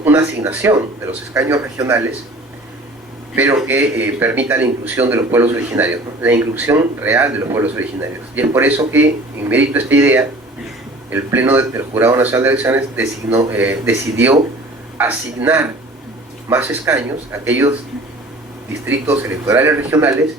una asignación de los escaños regionales, pero que permita la inclusión de los pueblos originarios, ¿no? La inclusión real de los pueblos originarios. Y es por eso que, en mérito de esta idea, el Pleno del Jurado Nacional de Elecciones decidió asignar más escaños a aquellos distritos electorales regionales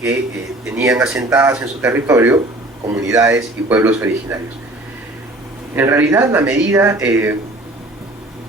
que tenían asentadas en su territorio comunidades y pueblos originarios. En realidad la medida,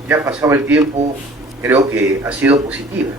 ya pasado el tiempo, creo que ha sido positiva,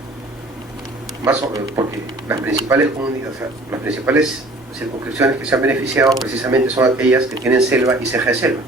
porque las principales comunidades, o sea, las principales circunscripciones que se han beneficiado precisamente son aquellas que tienen selva y ceja de selva,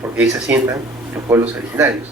porque ahí se asientan los pueblos originarios.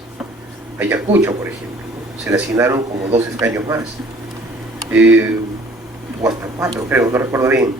Ayacucho, por ejemplo, se le asignaron como 2 escaños más, o hasta 4, creo, no recuerdo bien.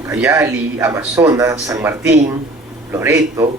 Ucayali, Amazonas, San Martín, Loreto,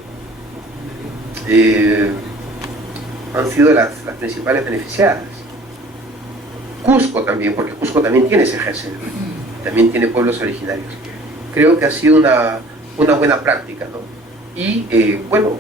han sido las principales beneficiadas. Cusco también, porque Cusco también tiene ese ejército, también tiene pueblos originarios. Creo que ha sido una buena práctica, ¿no? Y bueno,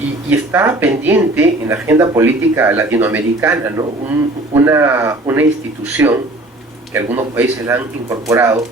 y está pendiente en la agenda política latinoamericana, ¿no? Una institución que algunos países la han incorporado,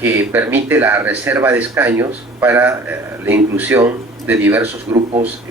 que permite la reserva de escaños para la inclusión de diversos grupos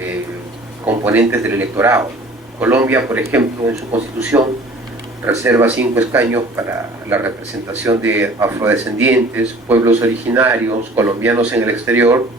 componentes del electorado. Colombia, por ejemplo, en su constitución reserva 5 escaños para la representación de afrodescendientes, pueblos originarios, colombianos en el exterior,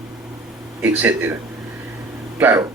etc. Claro,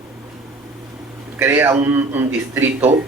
crea un distrito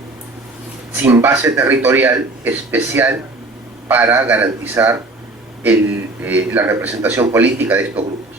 sin base territorial especial para garantizar la representación política de estos grupos.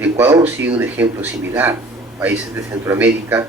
Ecuador sigue un ejemplo similar, países de Centroamérica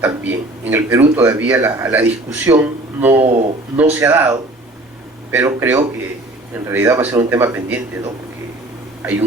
también. En el Perú todavía la discusión no se ha dado, pero creo que en realidad va a ser un tema pendiente, ¿no? Porque hay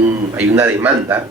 una demanda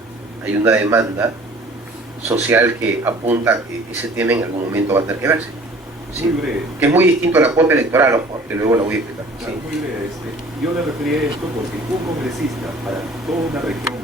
social que apunta a que ese tema en algún momento va a tener que verse. Sí, que es muy distinto a la cuota electoral, que luego la voy a explicar. Sí. Muy breve, yo le refería a esto porque un congresista para toda una región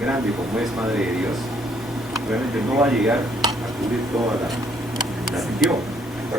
grande como es Madre de Dios, realmente no va a llegar a cubrir toda la región,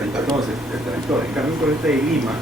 entonces el territorio. En cambio, un congresista de Lima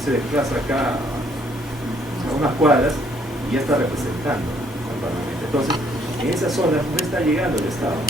se desplaza acá a unas cuadras y ya está representando al Parlamento. Entonces, en esas zonas no está llegando el Estado,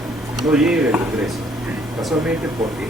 no llega el Congreso, casualmente porque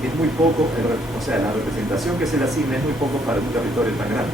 es muy poco, o sea, la representación que se le asigna es muy poco para un territorio tan grande.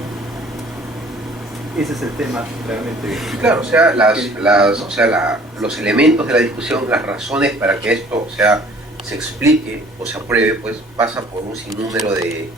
Ese es el tema realmente. Claro, o sea, los elementos de la discusión, las razones para que esto, o sea, se explique o se apruebe, pues pasa por un sinnúmero de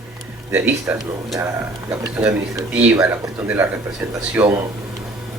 aristas, ¿no? La cuestión administrativa, la cuestión de la representación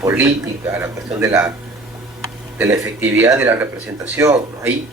política, la cuestión de la efectividad de la representación, ¿no? Hay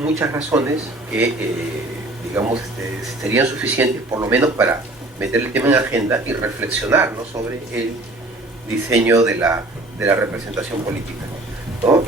muchas razones que, digamos, serían suficientes por lo menos para meter el tema en agenda y reflexionar, ¿no?, sobre el diseño de la representación política, ¿no?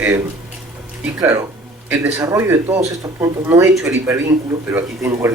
Y claro, el desarrollo de todos estos puntos, no he hecho el hipervínculo, pero aquí tengo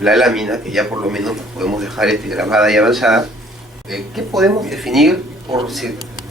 la lámina, que ya por lo menos podemos dejar grabada y avanzada. ¿Qué podemos definir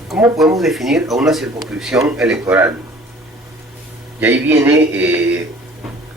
cómo podemos definir a una circunscripción electoral? Y ahí viene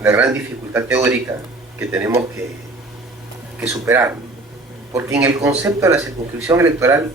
la gran dificultad teórica que tenemos que superar, porque en el concepto de la circunscripción electoral,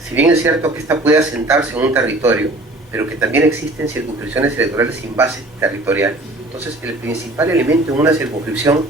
si bien es cierto que esta puede asentarse en un territorio, pero que también existen circunscripciones electorales sin base territorial. Entonces, el principal elemento en una circunscripción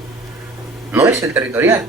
no es el territorial,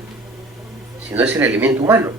sino es el elemento humano.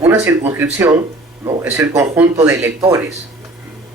Una circunscripción, ¿no?, es el conjunto de electores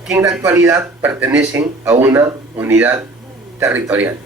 que en la actualidad pertenecen a una unidad territorial,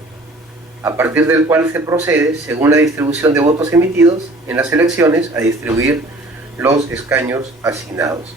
a partir del cual se procede, según la distribución de votos emitidos en las elecciones, a distribuir los escaños asignados.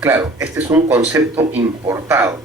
Claro, este es un concepto importado.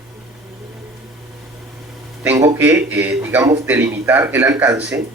Tengo que, digamos, delimitar el alcance, ¿no?,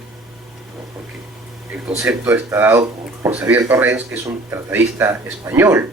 porque el concepto está dado por Xavier Torrens, que es un tratadista español,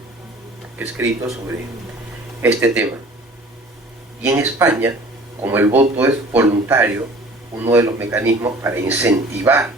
que ha escrito sobre este tema. Y en España, como el voto es voluntario, uno de los mecanismos para incentivar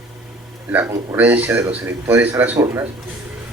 la concurrencia de los electores a las urnas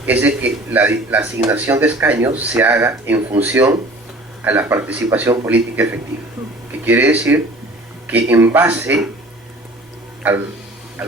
es de que la asignación de escaños se haga en función a la participación política efectiva, que quiere decir que en base al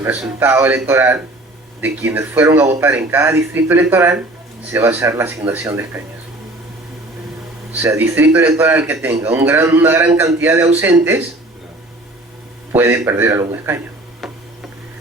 resultado electoral de quienes fueron a votar en cada distrito electoral se va a hacer la asignación de escaños. O sea, distrito electoral que tenga una gran cantidad de ausentes puede perder algún escaño.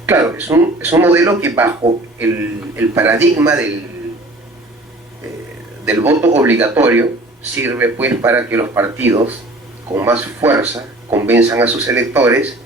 Claro, es un modelo que bajo el paradigma del voto obligatorio sirve pues para que los partidos con más fuerza convenzan a sus electores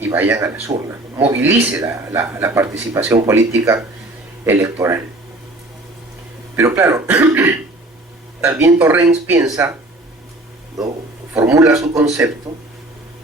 y vayan a las urnas, movilice la participación política electoral. Pero claro, también Torrens piensa, ¿no?, formula su concepto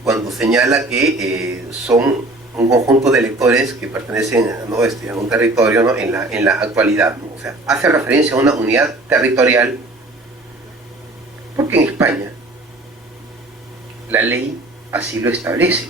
cuando señala que son un conjunto de electores que pertenecen, ¿no?, a un territorio, ¿no?, en la actualidad, ¿no? O sea, hace referencia a una unidad territorial, porque en España la ley así lo establece,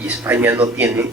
y España no tiene,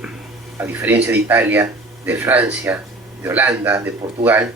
a diferencia de Italia, de Francia, de Holanda, de Portugal,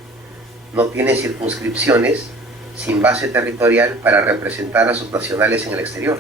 no tiene circunscripciones sin base territorial para representar a sus nacionales en el exterior.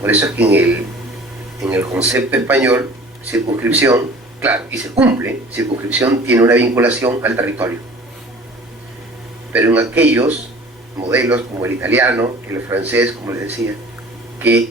Por eso es que en el concepto español, circunscripción, claro, y se cumple, circunscripción tiene una vinculación al territorio. Pero en aquellos modelos como el italiano, el francés, como les decía, que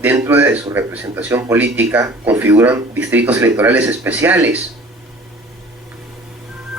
dentro de su representación política configuran distritos electorales especiales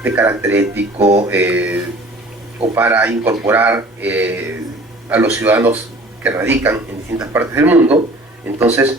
de carácter ético, o para incorporar a los ciudadanos que radican en distintas partes del mundo. Entonces,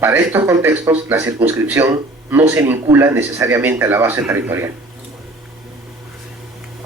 para estos contextos, la circunscripción no se vincula necesariamente a la base territorial.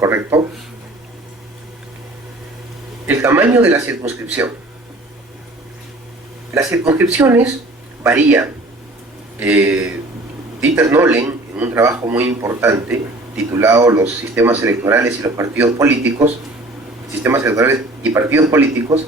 ¿Correcto? El tamaño de la circunscripción. Las circunscripciones varían. Dieter Nolen, en un trabajo muy importante titulado Los sistemas electorales y los partidos políticos, sistemas electorales y partidos políticos,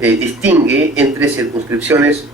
distingue entre circunscripciones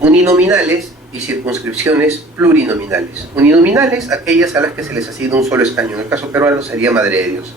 uninominales y circunscripciones plurinominales. Uninominales, aquellas a las que se les asigna un solo escaño, en el caso peruano sería Madre de Dios,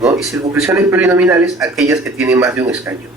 ¿no? Y circunscripciones plurinominales, aquellas que tienen más de un escaño.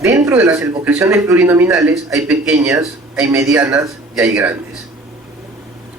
Dentro de las circunscripciones plurinominales hay pequeñas, hay medianas y hay grandes.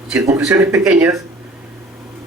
Circunscripciones pequeñas,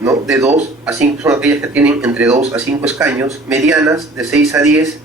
¿no?, de 2 a 5 son aquellas que tienen entre 2 a 5 escaños, medianas de 6 a 10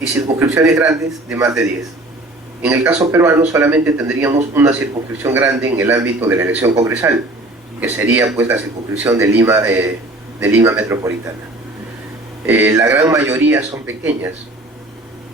y circunscripciones grandes de más de 10. En el caso peruano solamente tendríamos una circunscripción grande en el ámbito de la elección congresal, que sería pues la circunscripción de Lima Metropolitana. La gran mayoría son pequeñas,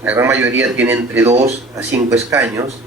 la gran mayoría tiene entre 2 a 5 escaños,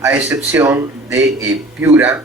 a excepción de Piura,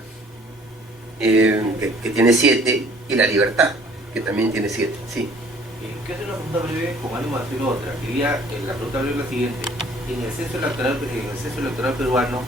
que tiene 7, y La Libertad, que también tiene 7. Sí. Quiero hacer una pregunta breve con ánimo de hacer otra. La pregunta breve es la siguiente. En el censo electoral peruano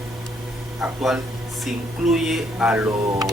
actual, ¿se incluye a los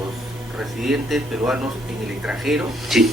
residentes peruanos en el extranjero? Sí.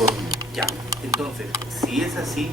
Ya. Entonces, si es así,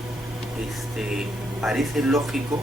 parece lógico,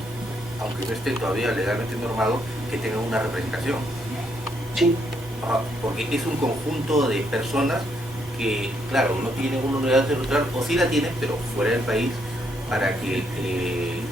aunque no esté todavía legalmente normado, que tengan una representación. Sí. Porque es un conjunto de personas que, claro, no tienen una unidad territorial, o sí la tienen, pero fuera del país, para que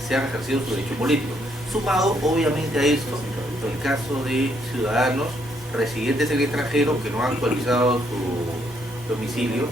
sean ejercidos su derecho político. Sumado, obviamente, a esto, el caso de ciudadanos residentes en el extranjero que no han actualizado su domicilio,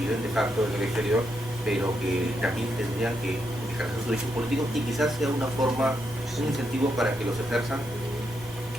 viven de facto en el exterior, pero que también tendrían que ejercer su derecho político, y quizás sea una forma, un incentivo para que los ejerzan,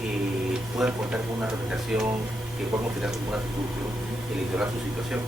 que puedan contar con una representación, que puedan considerar como una circunscripción electoral su situación.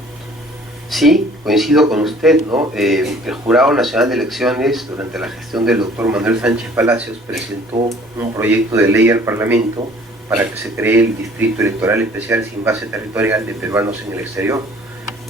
Sí, coincido con usted, ¿no? El Jurado Nacional de Elecciones, durante la gestión del doctor Manuel Sánchez Palacios, presentó un proyecto de ley al Parlamento para que se cree el Distrito Electoral Especial sin base territorial de peruanos en el exterior,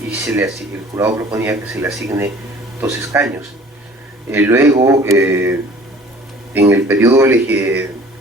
y el jurado proponía que se le asigne 2 escaños. Luego, en el periodo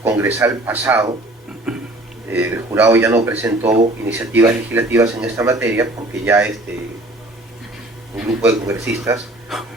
congresal pasado, el jurado ya no presentó iniciativas legislativas en esta materia, porque ya un grupo de congresistas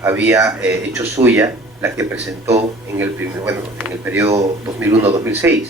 había hecho suya la que presentó en el periodo 2001-2006,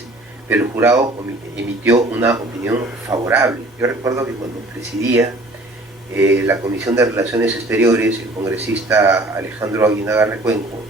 pero el jurado emitió una opinión favorable. Yo recuerdo que cuando presidía la Comisión de Relaciones Exteriores, el congresista Alejandro Aguinaga Recuenco,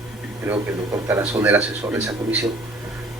creo que el doctor Tarazón era asesor de esa comisión,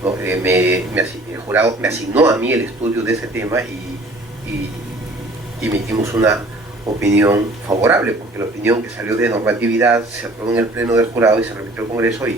¿no? El jurado me asignó a mí el estudio de ese tema y emitimos una opinión favorable, porque la opinión que salió de normatividad se aprobó en el pleno del jurado y se remitió al Congreso, y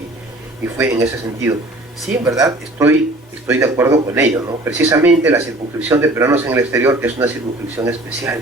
fue en ese sentido. Sí, en verdad, estoy de acuerdo con ello, ¿no? Precisamente la circunscripción de peruanos en el exterior es una circunscripción especial,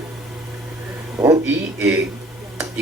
¿no? Y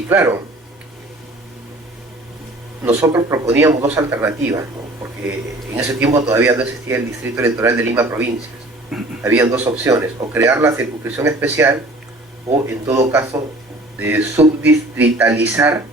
claro, nosotros proponíamos 2 alternativas, ¿no? Porque en ese tiempo todavía no existía el Distrito Electoral de Lima Provincias. Habían 2 opciones: o crear la circunscripción especial, o en todo caso de subdistritalizar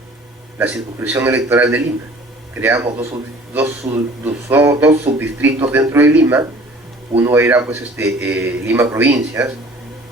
la circunscripción electoral de Lima. Creamos dos subdistritos dentro de Lima. Uno era pues Lima Provincias,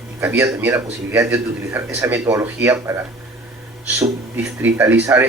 y cabía también la posibilidad de utilizar esa metodología para subdistritalizar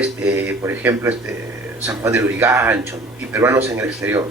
por ejemplo San Juan del Lurigancho, ¿no? Y peruanos en el exterior.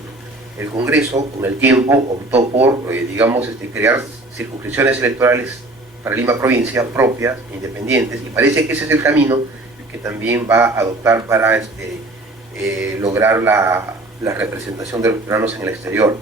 El Congreso con el tiempo optó por crear circunscripciones electorales para Lima Provincia propias, independientes, y parece que ese es el camino que también va a adoptar para lograr la representación de los peruanos en el exterior.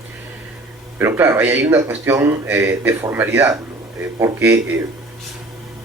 Pero claro, ahí hay una cuestión de formalidad, ¿no? Porque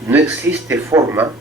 no existe forma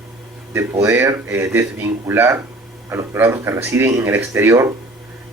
de poder desvincular a los peruanos que residen en el exterior,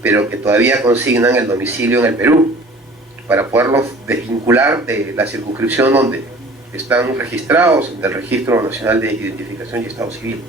pero que todavía consignan el domicilio en el Perú, para poderlos desvincular de la circunscripción donde están registrados del Registro Nacional de Identificación y Estado Civil.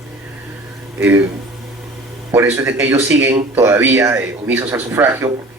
Por eso es de que ellos siguen todavía omisos al sufragio, porque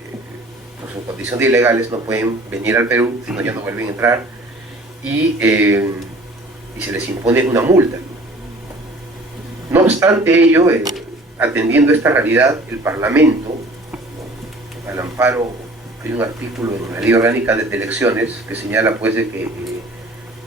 por su condición de ilegales no pueden venir al Perú, sino ya no vuelven a entrar, y se les impone una multa. No obstante ello, atendiendo esta realidad, el Parlamento, al amparo, hay un artículo en la Ley Orgánica de Elecciones que señala pues de que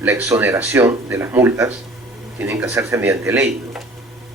la exoneración de las multas tienen que hacerse mediante ley, ¿no?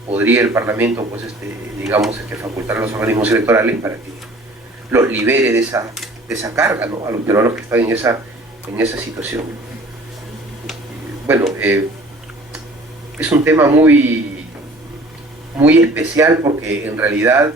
Podría el Parlamento pues facultar a los organismos electorales para que los libere de esa carga, ¿no? A los peruanos que están en esa situación. Bueno, es un tema muy especial, porque en realidad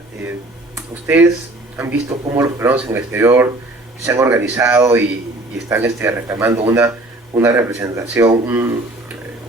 ustedes han visto cómo los peruanos en el exterior se han organizado y están reclamando una representación,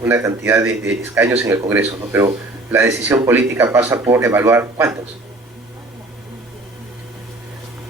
una cantidad de escaños en el Congreso, ¿no? Pero la decisión política pasa por evaluar cuántos.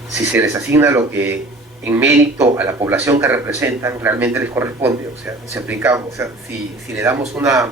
Si se les asigna lo que en mérito a la población que representan, realmente les corresponde. O sea, si aplicamos, o sea, si le damos una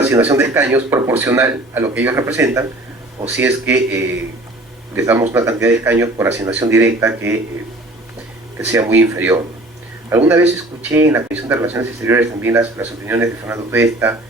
asignación de escaños proporcional a lo que ellos representan, o si es que les damos una cantidad de escaños por asignación directa que sea muy inferior. Alguna vez escuché en la Comisión de Relaciones Exteriores también las opiniones de Fernando Pesta,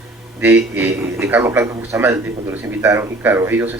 de Carlos Blanco Bustamante, cuando los invitaron, y claro, ellos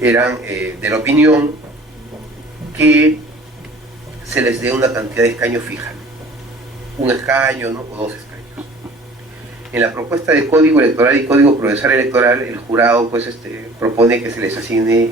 eran de la opinión que se les dé una cantidad de escaños fija, un escaño, ¿no? O 2 escaños. En la propuesta de Código Electoral y Código Procesal Electoral, el jurado pues propone que se les asigne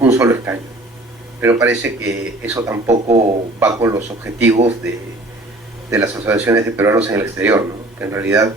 un solo escaño, pero parece que eso tampoco va con los objetivos de las asociaciones de peruanos en el exterior, ¿no? Que en realidad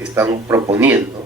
están proponiendo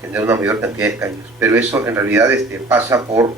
tener una mayor cantidad de escaños, pero eso en realidad pasa por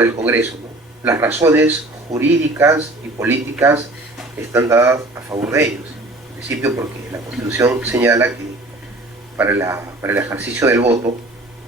el Congreso, ¿no? Las razones jurídicas y políticas están dadas a favor de ellos, en principio porque la Constitución señala que para el ejercicio del voto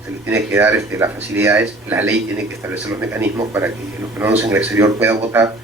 se les tiene que dar las facilidades, la ley tiene que establecer los mecanismos para que los peruanos en el exterior puedan votar,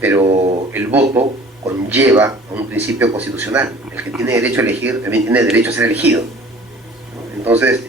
pero el voto conlleva a un principio constitucional. El que tiene derecho a elegir también tiene derecho a ser elegido, ¿no? Entonces,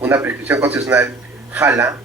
una prescripción constitucional jala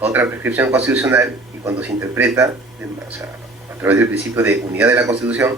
a otra prescripción constitucional, y cuando se interpreta a través del principio de unidad de la Constitución,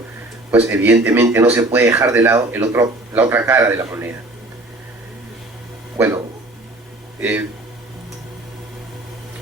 pues evidentemente no se puede dejar de lado la otra cara de la moneda. Bueno,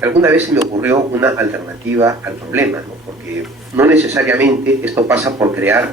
alguna vez se me ocurrió una alternativa al problema, ¿no? Porque no necesariamente esto pasa por crear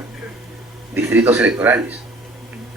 distritos electorales.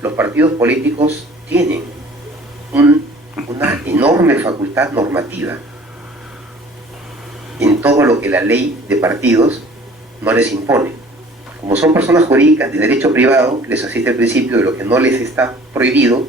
Los partidos políticos tienen una enorme facultad normativa en todo lo que la ley de partidos no les impone. Como son personas jurídicas de derecho privado, les asiste el principio de lo que no les está prohibido,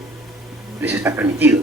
les está permitido.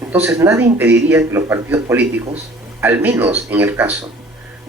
Entonces nadie impediría que los partidos políticos, al menos en el caso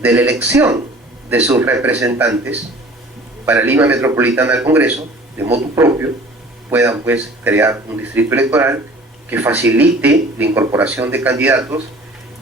de la elección de sus representantes para Lima Metropolitana al Congreso, de motu propio, puedan pues crear un distrito electoral que facilite la incorporación de candidatos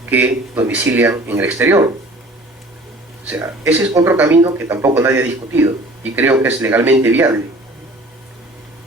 que domicilian en el exterior. O sea, ese es otro camino que tampoco nadie ha discutido y creo que es legalmente viable.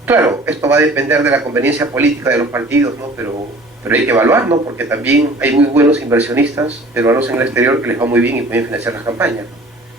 Claro, esto va a depender de la conveniencia política de los partidos, ¿no? Pero hay que evaluarlo, porque también hay muy buenos inversionistas peruanos en el exterior que les va muy bien y pueden financiar las campañas.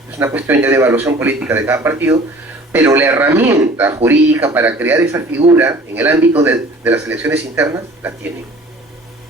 Es una cuestión ya de evaluación política de cada partido, pero la herramienta jurídica para crear esa figura en el ámbito de las elecciones internas la tienen.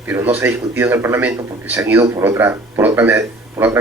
Pero no se ha discutido en el Parlamento porque se han ido por otra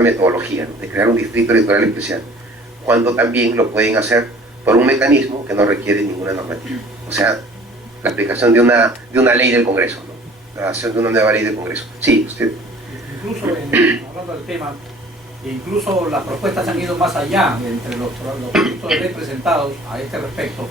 metodología, ¿no? De crear un distrito electoral especial, cuando también lo pueden hacer por un mecanismo que no requiere ninguna normativa. O sea, la aplicación de una ley del Congreso, ¿no? La creación de una nueva ley del Congreso. Sí, usted. Incluso, hablando del tema, incluso las propuestas han ido más allá entre los proyectos de ley presentados a este respecto,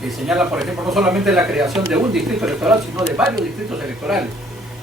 que señala, por ejemplo, no solamente la creación de un distrito electoral, sino de varios distritos electorales,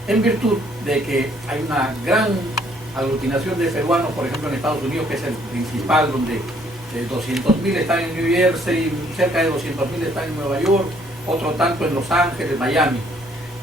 en virtud de que hay una gran aglutinación de peruanos, por ejemplo en Estados Unidos, que es el principal, donde 200.000 están en New Jersey, cerca de 200.000 están en Nueva York, otro tanto en Los Ángeles, Miami.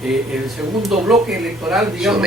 El segundo bloque electoral, digamos,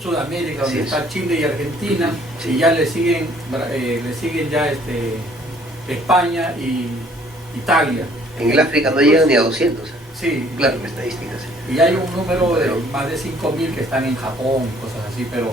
Sudamérica, donde está Chile y Argentina, sí. Y ya le siguen ya España y Italia. En el África no llegan ni a 200. Sí, claro, estadísticas. Sí. Y hay un número de más de 5.000 que están en Japón, cosas así, pero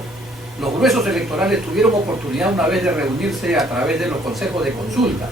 los gruesos electorales tuvieron oportunidad una vez de reunirse a través de los consejos de consulta.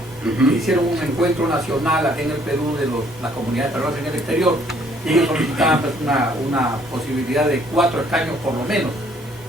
Hicieron un encuentro nacional aquí en el Perú de las comunidades peruanas en el exterior, y ellos solicitaban pues, una posibilidad de 4 escaños por lo menos,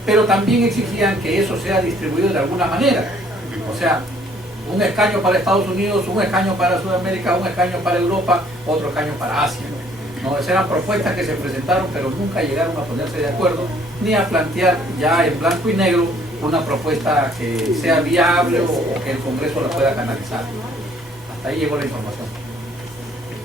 pero también exigían que eso sea distribuido de alguna manera. O sea, un escaño para Estados Unidos, un escaño para Sudamérica, un escaño para Europa, otro escaño para Asia. ¿No? Esas eran propuestas que se presentaron, pero nunca llegaron a ponerse de acuerdo, ni a plantear ya en blanco y negro una propuesta que sea viable o que el Congreso la pueda canalizar. Hasta ahí llegó la información.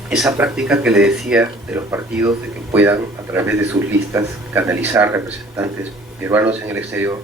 Esa práctica que le decía de los partidos, de que puedan a través de sus listas canalizar representantes peruanos en el exterior.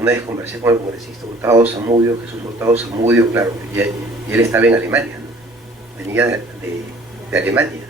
Una vez conversé con el congresista Hurtado Zamudio, Jesús Hurtado Zamudio, claro, y él estaba en Alemania, ¿no? Venía de Alemania,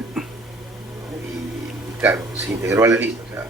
y claro, se integró a la lista. O sea,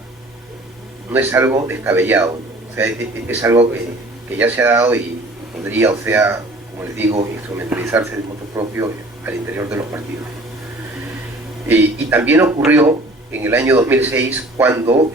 no es algo descabellado, ¿no? O sea, es algo que ya se ha dado y podría, o sea, como les digo, instrumentalizarse de modo propio al interior de los partidos. Y también ocurrió en el año 2006 cuando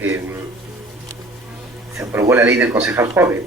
se aprobó la ley del concejal joven.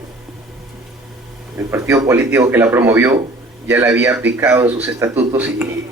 El partido político que la promovió ya la había aplicado en sus estatutos y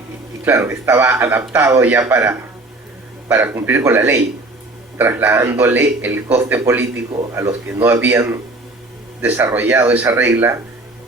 claro, estaba adaptado ya para cumplir con la ley, trasladándole el coste político a los que no habían desarrollado esa regla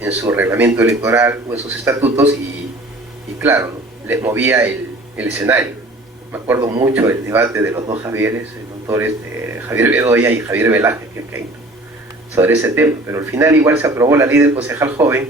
en su reglamento electoral o en sus estatutos y claro, ¿no? Les movía el escenario. Me acuerdo mucho del debate de los dos Javieres, el doctor Javier Bedoya y Javier Velázquez, sobre ese tema, pero al final igual se aprobó la ley del concejal joven.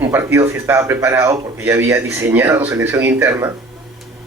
Un partido sí estaba preparado porque ya había diseñado su elección interna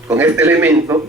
con este elemento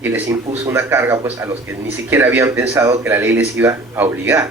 y les impuso una carga pues a los que ni siquiera habían pensado que la ley les iba a obligar.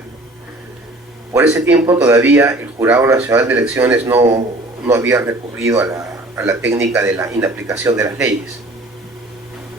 Por ese tiempo todavía el Jurado Nacional de Elecciones no había recurrido a la técnica de la inaplicación de las leyes.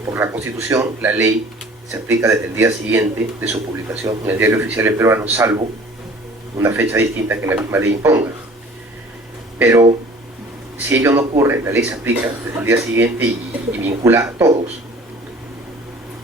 Por la Constitución, la ley se aplica desde el día siguiente de su publicación en el Diario Oficial del Peruano, salvo una fecha distinta que la misma ley imponga. Pero si ello no ocurre, la ley se aplica desde el día siguiente y vincula a todos.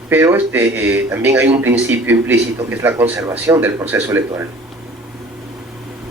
Pero también hay un principio implícito que es la conservación del proceso electoral.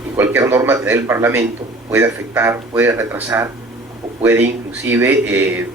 Y cualquier norma que dé el Parlamento puede afectar, puede retrasar o puede inclusive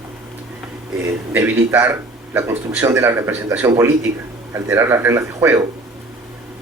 debilitar la construcción de la representación política, alterar las reglas de juego.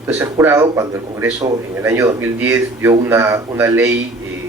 Entonces el jurado, cuando el Congreso en el año 2010 dio una ley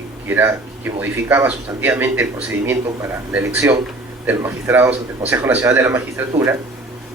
que modificaba sustantivamente el procedimiento para la elección de los magistrados del Consejo Nacional de la Magistratura,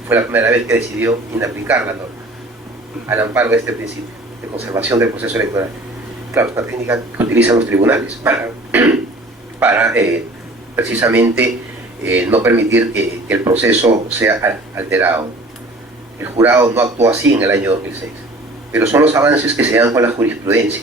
fue la primera vez que decidió inaplicar la norma al amparo de este principio de conservación del proceso electoral. Claro, es una técnica que utilizan los tribunales para precisamente no permitir que el proceso sea alterado. El jurado no actuó así en el año 2006, pero son los avances que se dan con la jurisprudencia,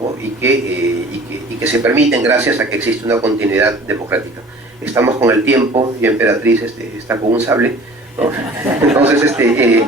¿no? y que se permiten gracias a que existe una continuidad democrática. Estamos con el tiempo, y Emperatriz está con un sable, ¿no? Entonces, bien,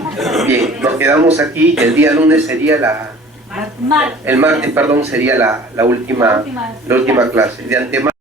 nos quedamos aquí. El día lunes sería el martes, perdón, sería la última clase. De antemano